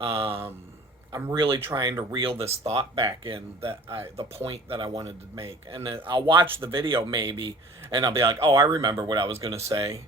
I'm really trying to reel this thought back in, the point that I wanted to make, and I'll watch the video maybe, and I'll be like, oh, I remember what I was gonna say.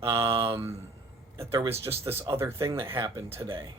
That there was just this other thing that happened today.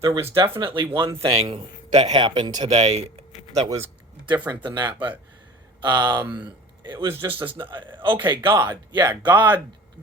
There was definitely one thing that happened today that was different than that, but it was just this. Okay, God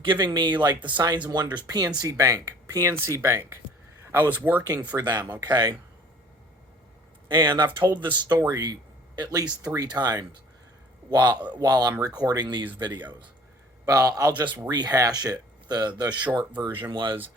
giving me the signs and wonders. PNC Bank. I was working for them, okay? And I've told this story at least 3 times while I'm recording these videos. Well, I'll just rehash it. The short version was,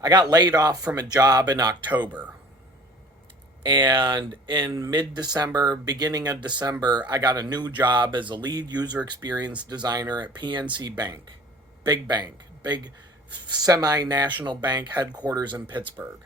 I got laid off from a job in October. And in mid-December, beginning of December, I got a new job as a lead user experience designer at PNC Bank. Big bank, big semi-national bank headquarters in Pittsburgh.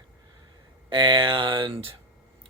And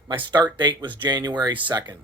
my start date was January 2nd.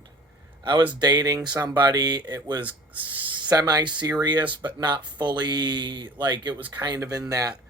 I was dating somebody. It was semi-serious, but not fully, like, it was kind of in that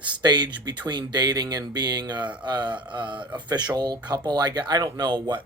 stage between dating and being a official couple. I don't know what,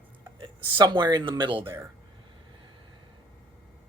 somewhere in the middle there.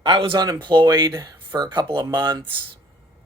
I was unemployed for a couple of months.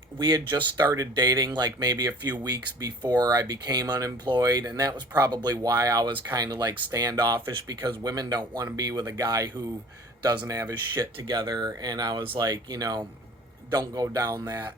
We had just started dating like maybe a few weeks before I became unemployed, and that was probably why I was kind of like standoffish, because women don't want to be with a guy who doesn't have his shit together. And I was like, don't go down that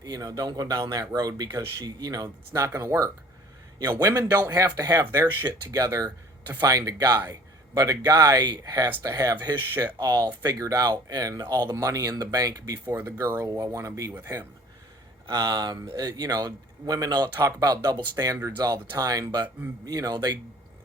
road, because it's not going to work. Women don't have to have their shit together to find a guy, but a guy has to have his shit all figured out and all the money in the bank before the girl will want to be with him. Women talk about double standards all the time, but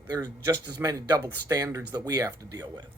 there's just as many double standards that we have to deal with,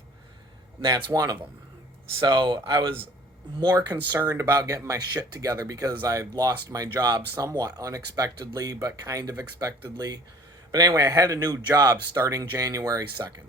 and that's one of them. So I was more concerned about getting my shit together, because I had lost my job somewhat unexpectedly, but kind of expectedly. But anyway, I had a new job starting January 2nd.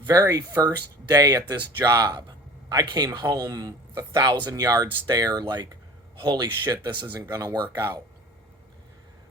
Very first day at this job, I came home 1,000-yard stare, like, holy shit, this isn't going to work out.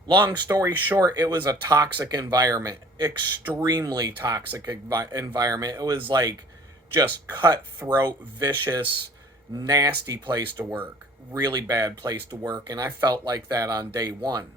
Long story short, it was a toxic environment, extremely toxic environment. It was like just cutthroat, vicious, nasty place to work, really bad place to work. And I felt like that on day one.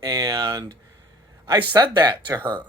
And I said that to her.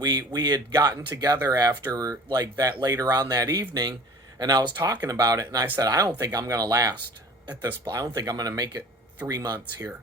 We had gotten together after like that later on that evening, and I was talking about it, and I said, I don't think I'm going to last at this point. I don't think I'm going to make it 3 months here.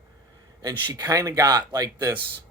And she kind of got like this,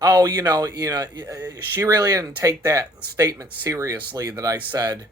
she really didn't take that statement seriously that I said,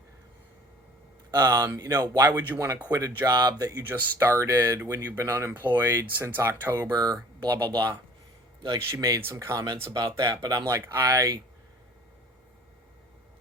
why would you want to quit a job that you just started when you've been unemployed since October, blah, blah, blah. Like, she made some comments about that, but I'm like, I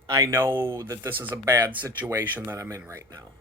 know that this is a bad situation that I'm in right now.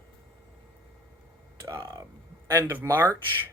End of March,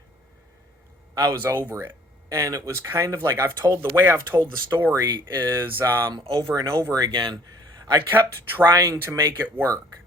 I was over it. And it was kind of like, the way I've told the story is over and over again. I kept trying to make it work.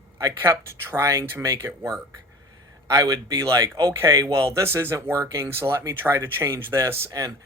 I would be like, okay, well, this isn't working, so let me try to change this. And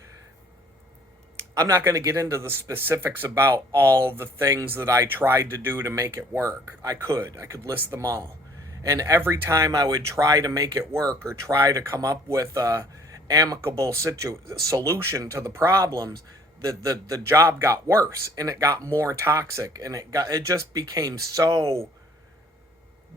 I'm not going to get into the specifics about all the things that I tried to do to make it work. I could list them all. And every time I would try to make it work or try to come up with a amicable solution to the problems, the job got worse, and it got more toxic, and it just became so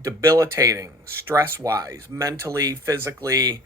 debilitating, stress-wise, mentally, physically.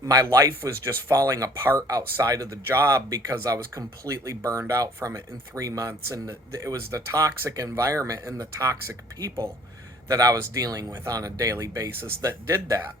My life was just falling apart outside of the job because I was completely burned out from it in 3 months. And it was the toxic environment and the toxic people that I was dealing with on a daily basis that did that.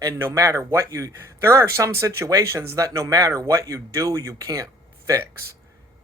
And no matter what there are some situations that no matter what you do, you can't fix.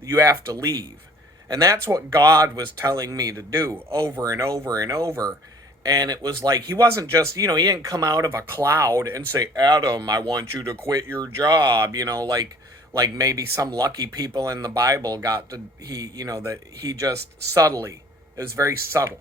You have to leave. And that's what God was telling me to do over and over and over. And it was like, he wasn't just, he didn't come out of a cloud and say, Adam, I want you to quit your job. Like maybe some lucky people in the Bible got to, that he just subtly, it was very subtle.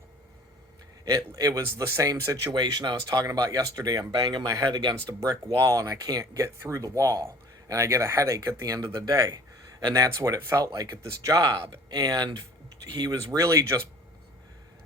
It was the same situation I was talking about yesterday. I'm banging my head against a brick wall and I can't get through the wall. And I get a headache at the end of the day. And that's what it felt like at this job. And he was really just,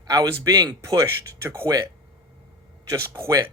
I was being pushed to quit. Just quit.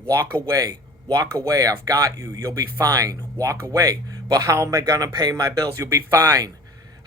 Walk away. I've got you. You'll be fine. Walk away. But how am I going to pay my bills? You'll be fine.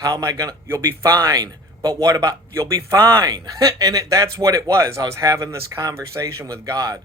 You'll be fine. But what about, you'll be fine. And that's what it was. I was having this conversation with God.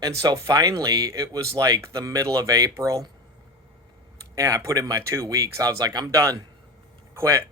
And so finally, it was like the middle of April. And I put in my 2 weeks. I was like, I'm done. Quit.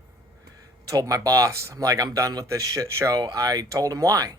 Told my boss, I'm like, I'm done with this shit show. I told him why.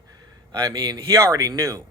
I mean, he already knew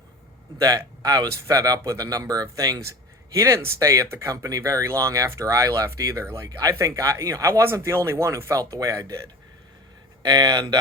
that I was fed up with a number of things. he didn't stay at the company very long after I left either. Like, I think I wasn't the only one who felt the way I did. And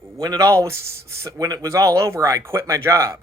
when it was all over, I quit my job.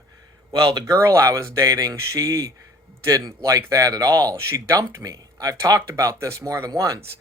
Well, the girl I was dating, she didn't like that at all. She dumped me. I've talked about this more than once.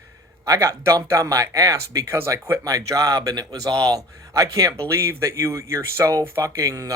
I got dumped on my ass because I quit my job, and it was all, I can't believe that you're so fucking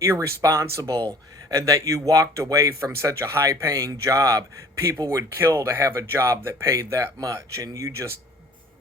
irresponsible, and that you walked away from such a high paying job. People would kill to have a job that paid that much, and you just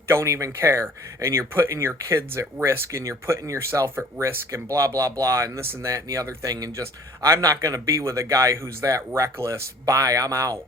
don't even care, and you're putting your kids at risk, and you're putting yourself at risk, and blah blah blah, and this and that and the other thing, and just, I'm not going to be with a guy who's that reckless. Bye, I'm out.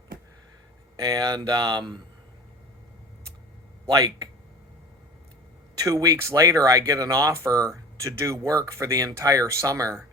And like 2 weeks later, I get an offer to do work for the entire summer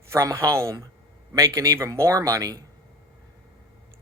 from home, making even more money.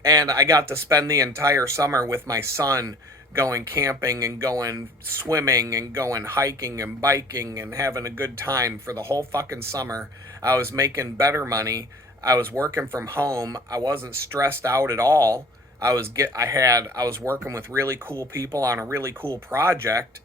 And I got to spend the entire summer with my son, going camping and going swimming and going hiking and biking and having a good time for the whole fucking summer. I was making better money. I was working from home. I wasn't stressed out at all. I was working with really cool people on a really cool project.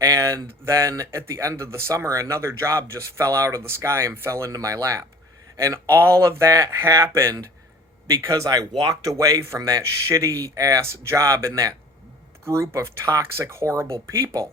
And then at the end of the summer, another job just fell out of the sky and fell into my lap. And all of that happened because I walked away from that shitty ass job and that group of toxic, horrible people.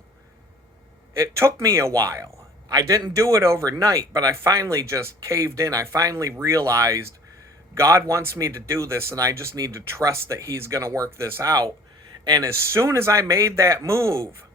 It took me a while. I didn't do it overnight, but I finally just caved in. I finally realized God wants me to do this, and I just need to trust that he's going to work this out. And as soon as I made that move,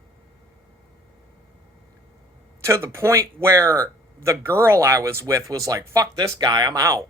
to the point where the girl I was with was like, fuck this guy, I'm out.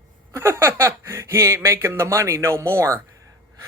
He ain't making the money no more.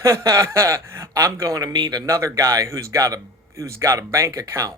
I'm going to meet another guy who's got a bank account.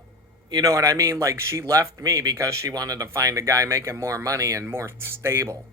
You know what I mean? Like, she left me because she wanted to find a guy making more money and more stable.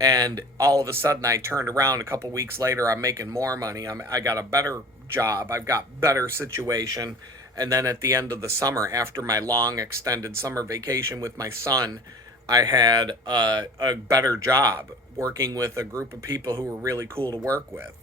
And all of a sudden, I turned around a couple weeks later, I'm making more money. I got a better job. I've got better situation. And then at the end of the summer, after my long extended summer vacation with my son, I had a better job working with a group of people who were really cool to work with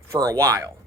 for a while.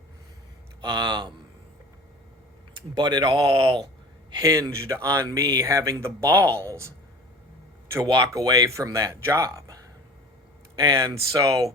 But it all hinged on me having the balls to walk away from that job. And so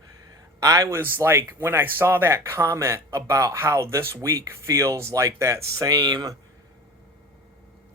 I was like, when I saw that comment about how this week feels like that same,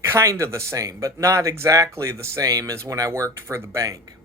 kind of the same, but not exactly the same as when I worked for the bank.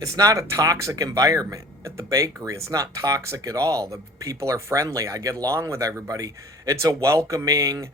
It's not a toxic environment at the bakery. It's not toxic at all. The people are friendly. I get along with everybody. It's a welcoming,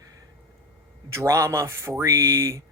drama-free,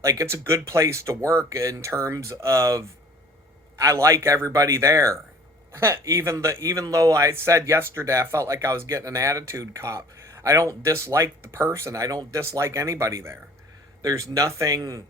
like, it's a good place to work in terms of, I like everybody there. Even though I said yesterday I felt like I was getting an attitude cop. I don't dislike the person. I don't dislike anybody there. There's nothing.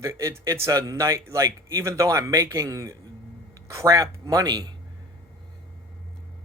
It's a night, like, even though I'm making crap money,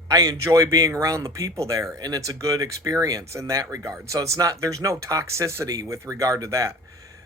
I enjoy being around the people there, and it's a good experience in that regard. So there's no toxicity with regard to that.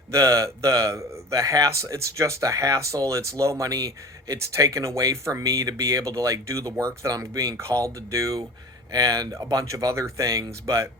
The hassle, it's just a hassle. It's low money. It's taken away from me to be able to, like, do the work that I'm being called to do and a bunch of other things. But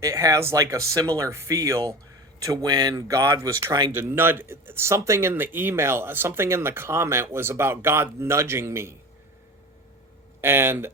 it has like a similar feel to when God was trying to nudge something in the email, something in the comment was about God nudging me. And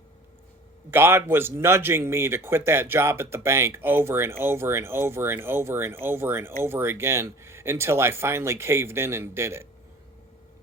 God was nudging me to quit that job at the bank over and over and over and over and over and over again until I finally caved in and did it.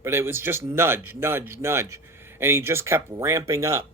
But it was just nudge, nudge, nudge. And he just kept ramping up.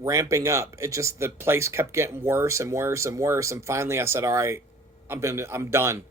It just, the place kept getting worse and worse and worse. And finally I said, all right, I'm done.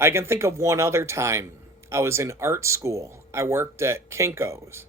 I can think of one other time. I was in art school. I worked at Kinko's.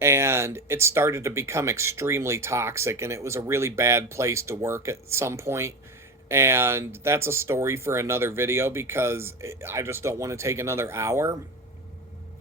And it started to become extremely toxic, and it was a really bad place to work at some point. And that's a story for another video because I just don't want to take another hour.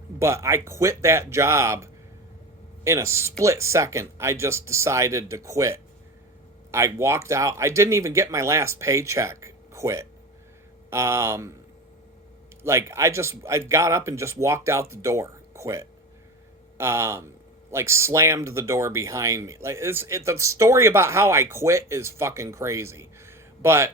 But I quit that job in a split second. I just decided to quit. I walked out. I didn't even get my last paycheck. Quit. I got up and just walked out the door. Quit. like slammed the door behind me. Like the story about how I quit is fucking crazy. But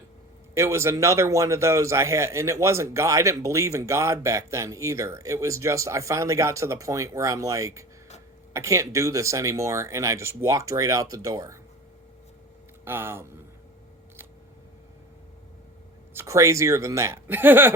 it was another one of those I had, and it wasn't God. I didn't believe in God back then either. It was just, I finally got to the point where I'm like, I can't do this anymore, and I just walked right out the door. It's crazier than that.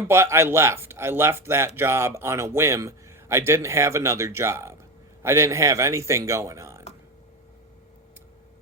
But I left. I left that job on a whim. I didn't have another job. I didn't have anything going on.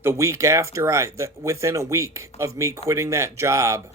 The week after within a week of me quitting that job,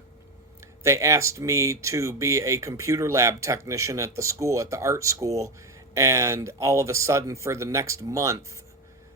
they asked me to be a computer lab technician at the school, at the art school, and all of a sudden for the next month,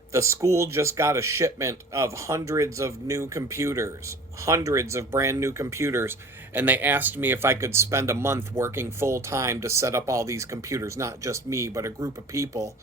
the school just got a shipment of hundreds of new computers, hundreds of brand new computers, and they asked me if I could spend a month working full time to set up all these computers, not just me, but a group of people.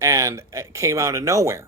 And it came out of nowhere.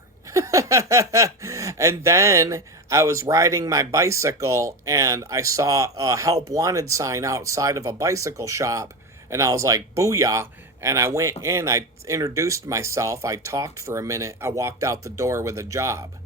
And then I was riding my bicycle and I saw a help wanted sign outside of a bicycle shop, and I was like, booyah. And I went in, I introduced myself, I talked for a minute, I walked out the door with a job.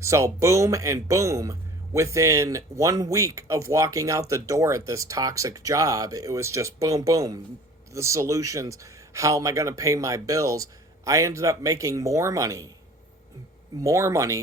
So boom and boom, within 1 week of walking out the door at this toxic job, it was just boom, boom, the solutions. How am I going to pay my bills? I ended up making more money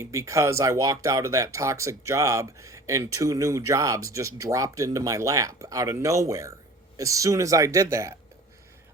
because I walked out of that toxic job, and 2 new jobs just dropped into my lap out of nowhere. As soon as I did that,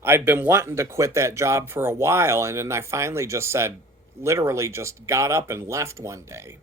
I'd been wanting to quit that job for a while, and then I finally just said, literally just got up and left one day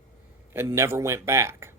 and never went back.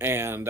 And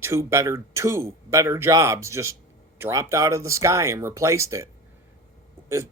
two better jobs just dropped out of the sky and replaced it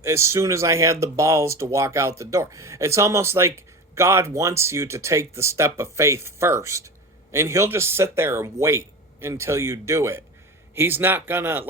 as soon as I had the balls to walk out the door. It's almost like God wants you to take the step of faith first, and he'll just sit there and wait until you do it. He's not gonna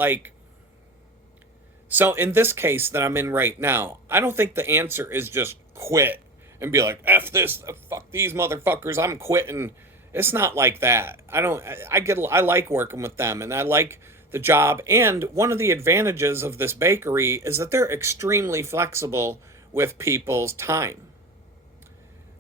so in this case that I'm in right now, I don't think the answer is just quit and be like, F this, fuck these motherfuckers, I'm quitting. It's not like that. I like working with them, and I like the job. And one of the advantages of this bakery is that they're extremely flexible with people's time.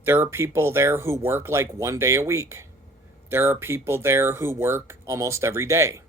There are people there who work like 1 day a week. There are people there who work almost every day.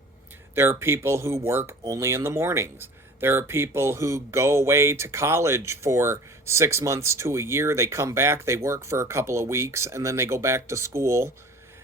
There are people who work only in the mornings. There are people who go away to college for 6 months to a year. They come back, they work for a couple of weeks, and then they go back to school.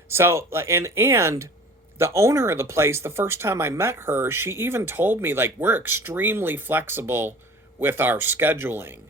So, and the owner of the place, the first time I met her, she even told me, like, we're extremely flexible with our scheduling.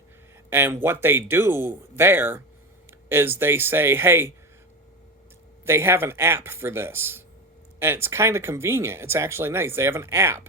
And what they do there is they say, hey, they have an app for this. And it's kind of convenient. It's actually nice. They have an app.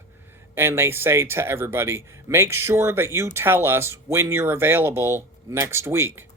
And they say to everybody, make sure that you tell us when you're available next week.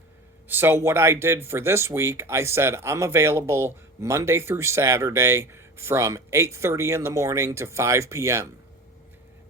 So what I did for this week, I said, I'm available Monday through Saturday from 8:30 in the morning to 5 p.m.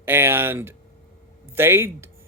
And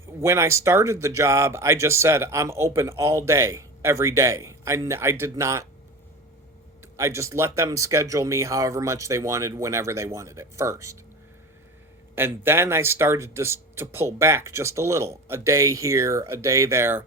when I started the job, I just said, I'm open all day, every day. I just let them schedule me however much they wanted, whenever they wanted it first. And then I started to pull back just a little, a day here, a day there.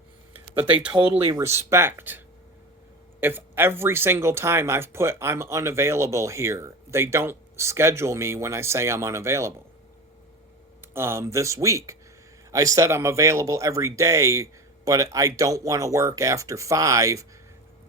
But they totally respect if every single time I've put I'm unavailable here, they don't schedule me when I say I'm unavailable. This week, I said I'm available every day, but I don't want to work after 5.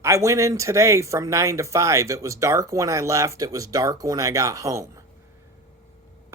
I went in today from 9 to 5. It was dark when I left. It was dark when I got home.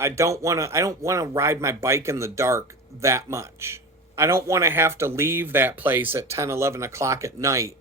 I don't want to ride my bike in the dark that much. I don't want to have to leave that place at 10, 11 o'clock at night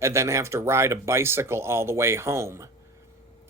and then have to ride a bicycle all the way home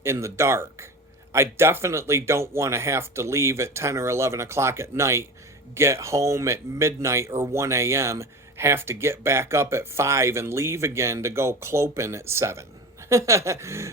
in the dark. I definitely don't want to have to leave at 10 or 11 o'clock at night, get home at midnight or 1 a.m., have to get back up at 5 and leave again to go cloping at 7.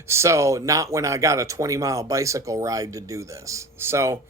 So not when I got a 20-mile bicycle ride to do this. So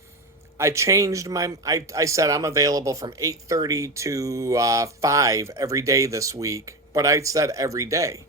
I changed I said I'm available from 8:30 to 5 every day this week, but I said every day.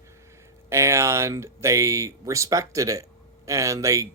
And they respected it. And they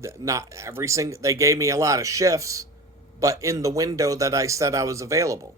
gave me a lot of shifts, but in the window that I said I was available.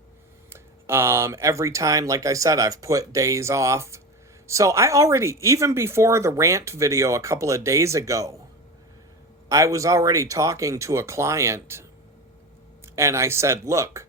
Every time, like I said, I've put days off. So I already, even before the rant video a couple of days ago, I was already talking to a client, and I said, look,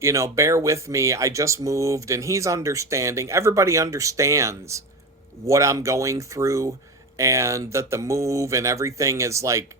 bear with me. I just moved, and he's understanding. Everybody understands what I'm going through, and that the move and everything is like,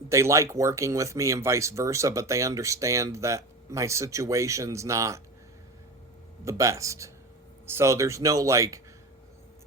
they like working with me and vice versa, but they understand that my situation's not the best. So there's no like,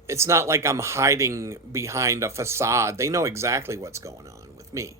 it's not like I'm hiding behind a facade. They know exactly what's going on with me.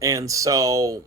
And so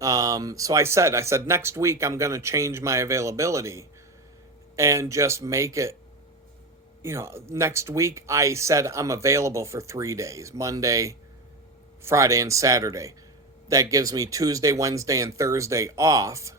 I said next week I'm going to change my availability and just make it, next week I said I'm available for 3 days, Monday, Friday, and Saturday. That gives me Tuesday, Wednesday, and Thursday off,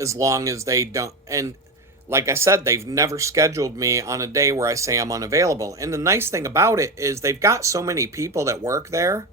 as long as they don't. And like I said, they've never scheduled me on a day where I say I'm unavailable. And the nice thing about it is they've got so many people that work there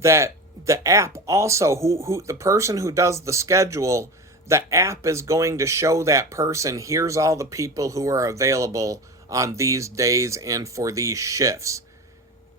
that the app also, who the person who does the schedule, the app is going to show that person, here's all the people who are available on these days and for these shifts.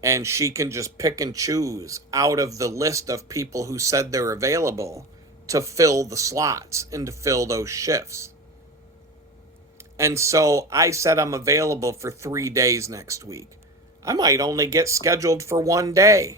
And she can just pick and choose out of the list of people who said they're available to fill the slots and to fill those shifts. And so I said I'm available for 3 days next week. I might only get scheduled for 1 day.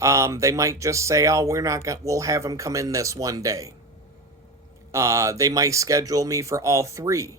They might just say, oh, we'll have him come in this 1 day. They might schedule me for all 3.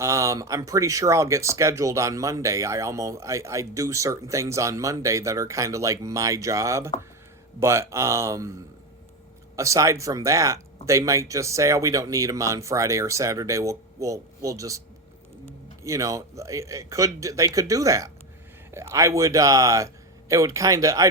I'm pretty sure I'll get scheduled on Monday. I do certain things on Monday that are kind of like my job. But aside from that, they might just say, oh, we don't need him on Friday or Saturday. We'll just, they could do that. I'd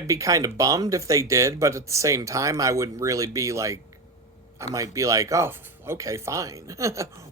be kind of bummed if they did, but at the same time, I wouldn't really be like, I might be like, oh, okay, fine.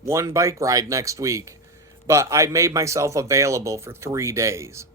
1 bike ride next week. But I made myself available for 3 days.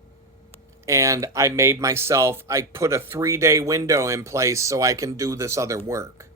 And I put a 3-day window in place so I can do this other work.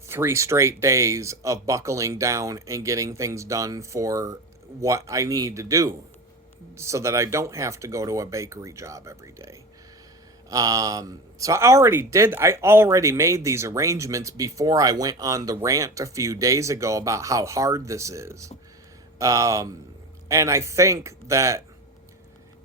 3 straight days of buckling down and getting things done for what I need to do, so that I don't have to go to a bakery job every day. So I already made these arrangements before I went on the rant a few days ago about how hard this is. And I think that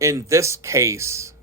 in this case,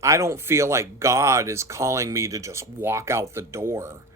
I don't feel like God is calling me to just walk out the door.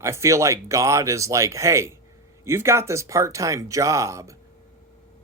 I feel like God is like, hey, you've got this part-time job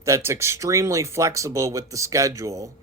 that's extremely flexible with the schedule.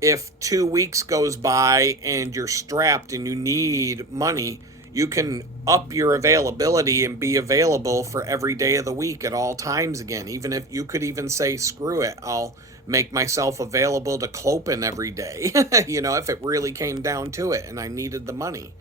If 2 weeks goes by and you're strapped and you need money, you can up your availability and be available for every day of the week at all times again. Even if you could even say, screw it, I'll make myself available to Clopen every day, if it really came down to it and I needed the money.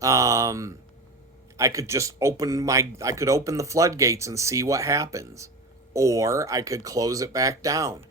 I could just open the floodgates and see what happens. Or I could close it back down.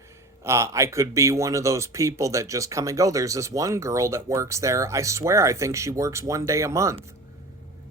I could be one of those people that just come and go. There's this one girl that works there. I swear, I think she works 1 day a month.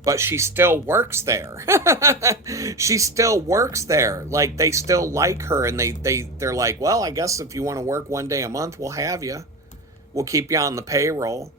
But she still works there. She still works there. Like, they still like her. And they're like, well, I guess if you want to work 1 day a month, we'll have you. We'll keep you on the payroll.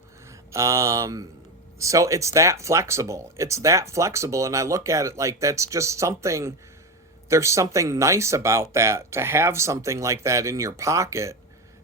So it's that flexible. And I look at it like that's just something. There's something nice about that, to have something like that in your pocket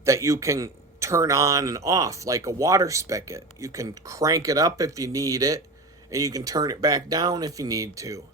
that you can turn on and off like a water spigot. You can crank it up if you need it, and you can turn it back down if you need to.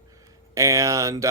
And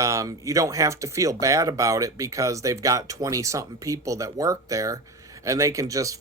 you don't have to feel bad about it because they've got 20-something people that work there, and they can just,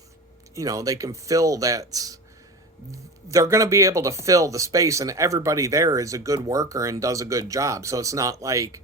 they can fill that. They're going to be able to fill the space, and everybody there is a good worker and does a good job. So it's not like,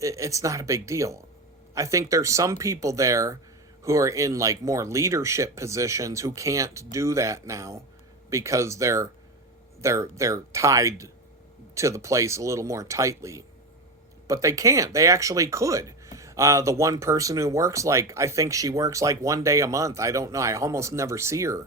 it's not a big deal. I think there's some people there who are in like more leadership positions who can't do that now because they're tied to the place a little more tightly. But they can't. They actually could. The one person who works, like, I think she works like 1 day a month. I don't know. I almost never see her.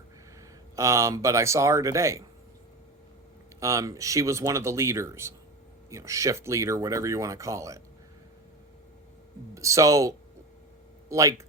But I saw her today. She was one of the leaders, shift leader, whatever you want to call it. So, like,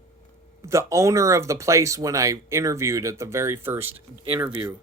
the owner of the place, when I interviewed at the very first interview,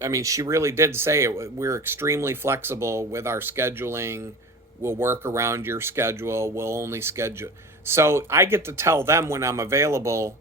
I mean, she really did say it. We're extremely flexible with our scheduling. We'll work around your schedule. We'll only schedule. So I get to tell them when I'm available,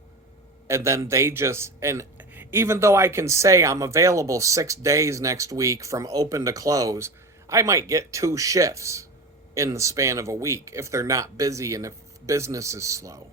and then they just, and even though I can say I'm available 6 days next week from open to close, I might get 2 shifts in the span of a week if they're not busy and if business is slow.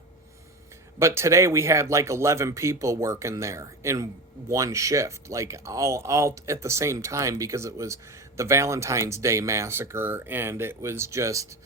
But today we had like 11 people working there in one shift, like all at the same time, because it was the Valentine's Day Massacre, and it was just,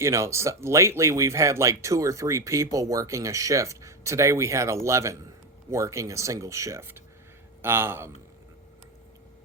so lately we've had like 2 or 3 people working a shift. Today we had 11 working a single shift. And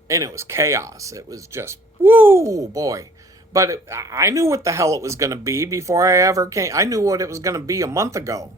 it was chaos. It was just, woo, boy. But I knew what the hell it was going to be before I ever came. I knew what it was going to be a month ago.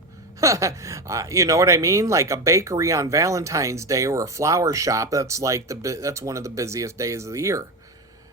You know what I mean? Like a bakery on Valentine's Day or a flower shop, that's one of the busiest days of the year.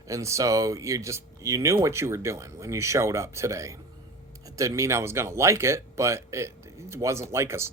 And so you knew what you were doing when you showed up today. It didn't mean I was going to like it, but it wasn't like it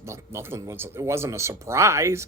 wasn't a surprise.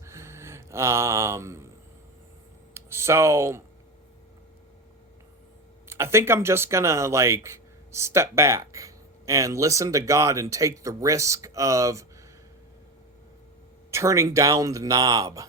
So I think I'm just going to like step back and listen to God and take the risk of turning down the knob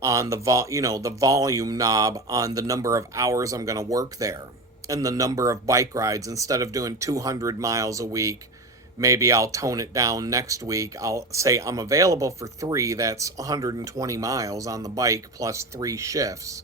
on the volume knob on the number of hours I'm going to work there and the number of bike rides. Instead of doing 200 miles a week, maybe I'll tone it down next week. I'll say I'm available for 3. That's 120 miles on the bike plus 3 shifts,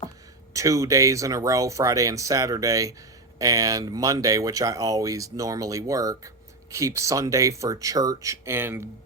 2 days in a row, Friday and Saturday, and Monday, which I always normally work. Keep Sunday for church and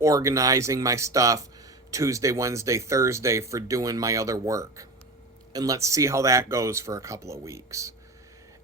organizing my stuff. Tuesday, Wednesday, Thursday for doing my other work. And let's see how that goes for a couple of weeks.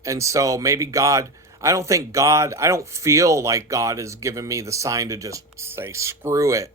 And so maybe I don't feel like God has given me the sign to just say, screw it.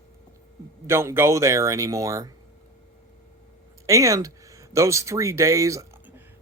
Don't go there anymore. And those 3 days,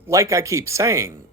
like I keep saying,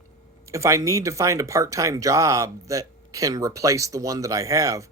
if I need to find a part-time job that can replace the one that I have,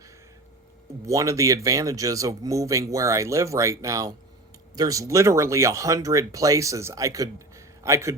one of the advantages of moving where I live right now, there's literally 100 places. I could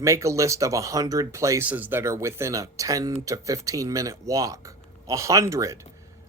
make a list of 100 places that are within a 10 to 15 minute walk. 100.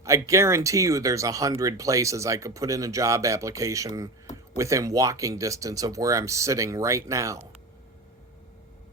I guarantee you there's 100 places I could put in a job application within walking distance of where I'm sitting right now.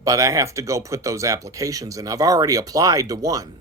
But I have to go put those applications in. I've already applied to one.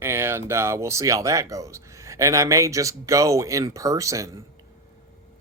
And we'll see how that goes. And I may just go in person.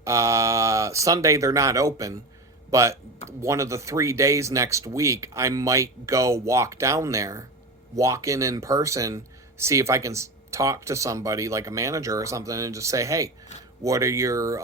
Sunday they're not open, but one of the 3 days next week, I might go walk down there, walk in person, see if I can talk to somebody like a manager or something, and just say, hey, what are your,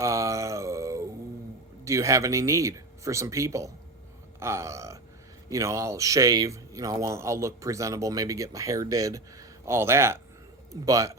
do you have any need for some people? I'll shave, I'll look presentable, maybe get my hair did, all that. But,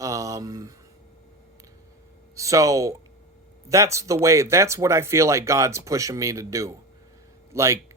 so that's what I feel like God's pushing me to do. Like,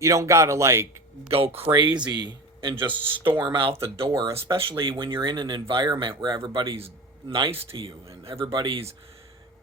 you don't gotta like go crazy and just storm out the door, especially when you're in an environment where everybody's nice to you and everybody's,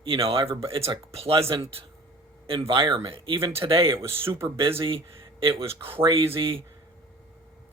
it's a pleasant environment. Even today, it was super busy. It was crazy,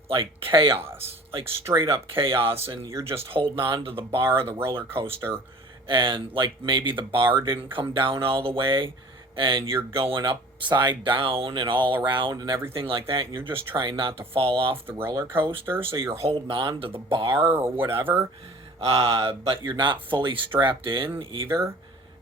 like chaos, like straight up chaos. And you're just holding on to the bar of the roller coaster. And like maybe the bar didn't come down all the way and you're going upside down and all around and everything like that. And you're just trying not to fall off the roller coaster. So you're holding on to the bar or whatever. But you're not fully strapped in either.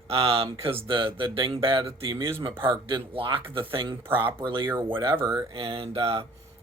Because the dingbat at the amusement park didn't lock the thing properly or whatever. And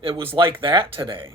it was like that today.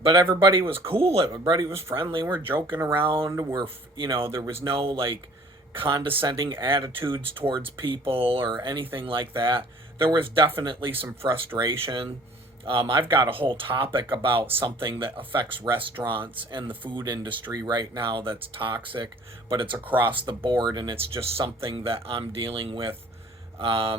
But everybody was cool. Everybody was friendly. We're joking around. There was no like condescending attitudes towards people or anything like that. There was definitely some frustration. I've got a whole topic about something that affects restaurants and the food industry right now that's toxic, but it's across the board, and it's just something that I'm dealing with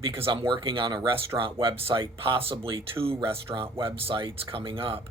because I'm working on a restaurant website, possibly 2 restaurant websites coming up.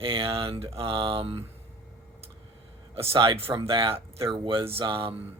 And aside from that, there was the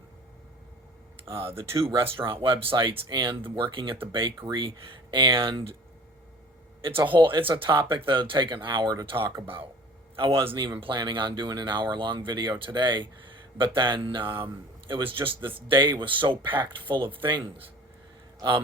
2 restaurant websites and working at the bakery, and it's a topic that'll take an hour to talk about. I wasn't even planning on doing an hour long video today, but then it was just, this day was so packed full of things.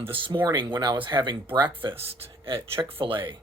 This morning when I was having breakfast at Chick-fil-A,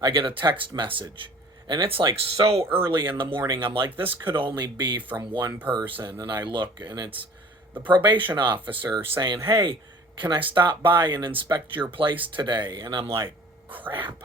I get a text message, and it's like so early in the morning. I'm like, this could only be from one person, and I look, and it's the probation officer saying, hey, can I stop by and inspect your place today? And I'm like, crap.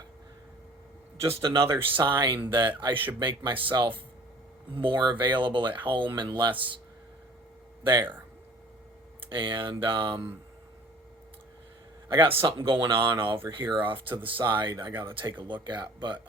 Just another sign that I should make myself more available at home and less there. And I got something going on over here off to the side I gotta take a look at, but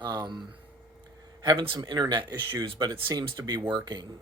having some internet issues, but it seems to be working.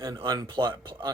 And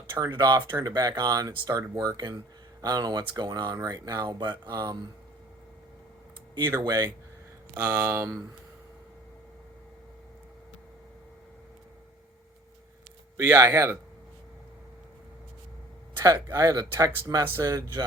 turned it off, turned it back on, it started working. I don't know what's going on right now, but either way, but yeah, I had a text message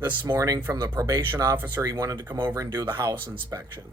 this morning from the probation officer. He wanted to come over and do the house inspection.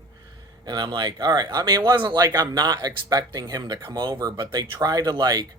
And I'm like, all right. I mean, it wasn't like I'm not expecting him to come over, but they try to, like,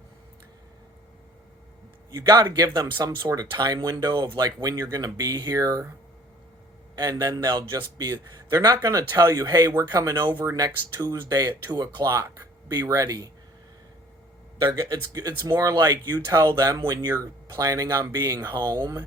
you got to give them some sort of time window of like when you're going to be here. And then they'll just be, they're not going to tell you, hey, we're coming over next Tuesday at 2:00. Be ready. It's more like you tell them when you're planning on being home,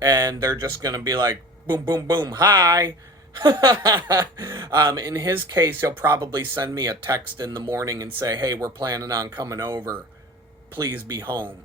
and they're just going to be like, boom, boom, boom, hi. In his case, he'll probably send me a text in the morning and say, hey, we're planning on coming over. Please be home.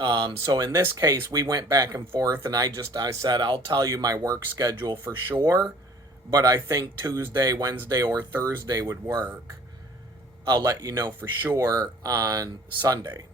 So in this case, we went back and forth, and I said, I'll tell you my work schedule for sure, but I think Tuesday, Wednesday, or Thursday would work. I'll let you know for sure on Sunday,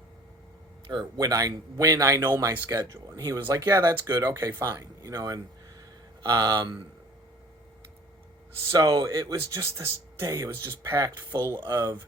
or when I know my schedule. And he was like, yeah, that's good. Okay, fine. And so it was just this day. It was just packed full of,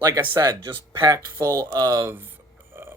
like I said, just packed full of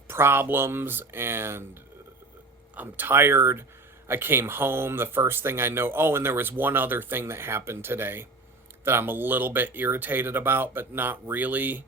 problems, and I'm tired. I came home. The first thing I know, and there was one other thing that happened today that I'm a little bit irritated about, but not really.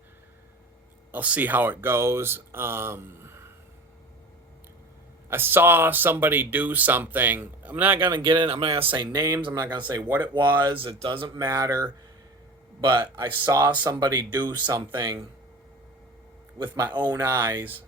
I'll see how it goes. I saw somebody do something. I'm not going to get in. I'm not going to say names. I'm not going to say what it was. It doesn't matter. But I saw somebody do something with my own eyes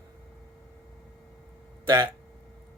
that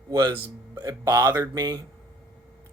it bothered me.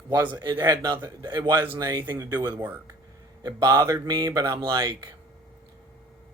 It wasn't anything to do with work. It bothered me, but I'm like,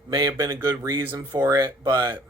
may have been a good reason for it, but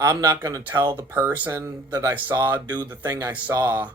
I'm not going to tell the person that I saw do the thing I saw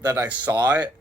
that I saw it.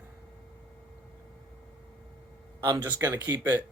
I'm just going to keep it.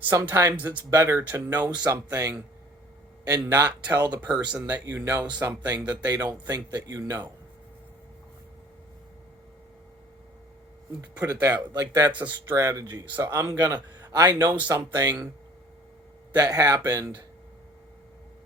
Sometimes it's better to know something and not tell the person that you know something that they don't think that you know. Put it that way. Like, that's a strategy. So I know something that happened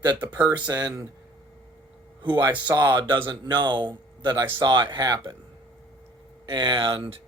that the person who I saw doesn't know that I saw it happen. And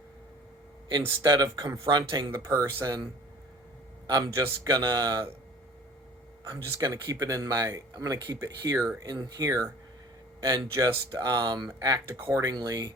instead of confronting the person, I'm just gonna keep it I'm gonna keep it in here and just act accordingly.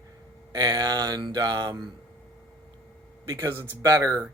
And because it's better,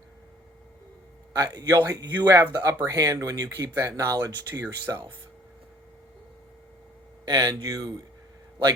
you have the upper hand when you keep that knowledge to yourself. And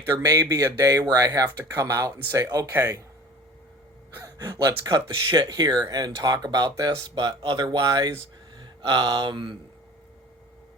there may be a day where I have to come out and say, okay, let's cut the shit here and talk about this. But otherwise,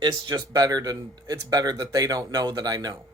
it's just better that they don't know that I know.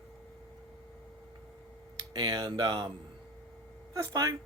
And that's fine.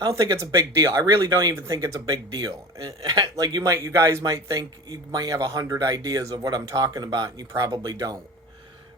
I don't think it's a big deal. I really don't even think it's a big deal. Like you guys might think you might have 100 ideas of what I'm talking about, and you probably don't.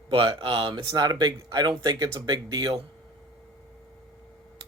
But it's not a big. I don't think it's a big deal.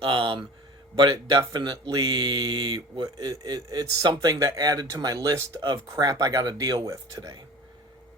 Um, but it definitely it's something that added to my list of crap I got to deal with today,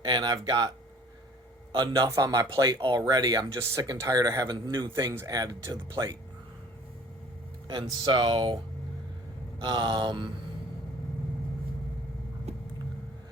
and I've got enough on my plate already. I'm just sick and tired of having new things added to the plate. And so um,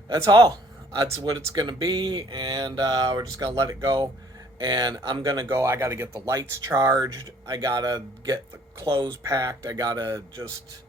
that's all. That's what it's going to be. And we're just going to let it go. And I'm going to go. I got to get the lights charged. I got to get the clothes packed. I got to just.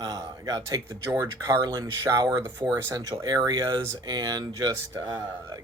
I got to take the George Carlin shower, the 4 essential areas, and just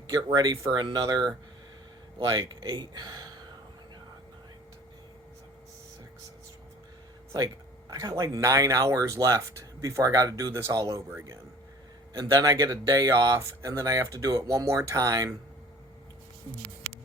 get ready for another, like, 8. Oh my God, 9, 10, 7, 6. That's 12. It's like, I got like 9 hours left before I got to do this all over again. And then I get a day off, and then I have to do it one more time.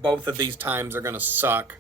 Both of these times are going to suck.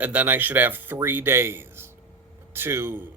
And then I should have 3 days to,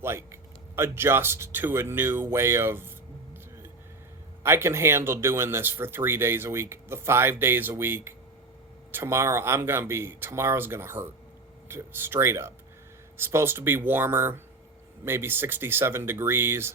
like, adjust to a new way of. I can handle doing this for 3 days a week. The 5 days a week, tomorrow's gonna hurt, straight up. It's supposed to be warmer, maybe 67 degrees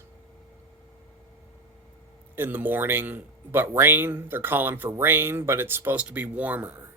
in the morning, but rain. They're calling for rain, but it's supposed to be warmer.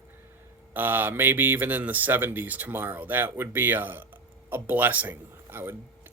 Maybe even in the 70s tomorrow. That would be a blessing.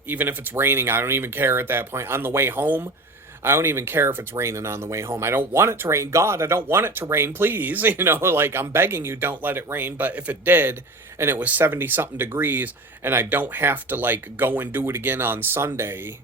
Even if it's raining, I don't even care at that point. On the way home, I don't even care if it's raining on the way home. I don't want it to rain. God, I don't want it to rain, please. Like, I'm begging you, don't let it rain. But if it did, and it was 70-something degrees, and I don't have to, like, go and do it again on Sunday,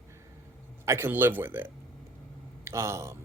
I can live with it. And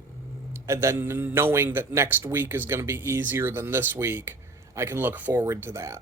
then knowing that next week is going to be easier than this week, I can look forward to that.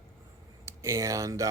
And,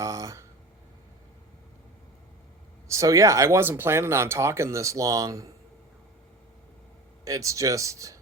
so yeah, I wasn't planning on talking this long. It's just,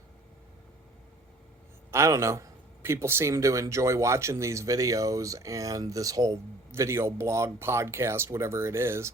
I don't know. People seem to enjoy watching these videos and this whole video blog podcast, whatever it is.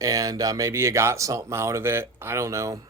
And maybe you got something out of it. I don't know.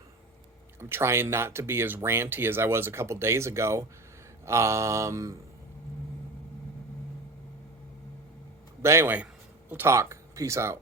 I'm trying not to be as ranty as I was a couple days ago. But anyway, we'll talk. Peace out.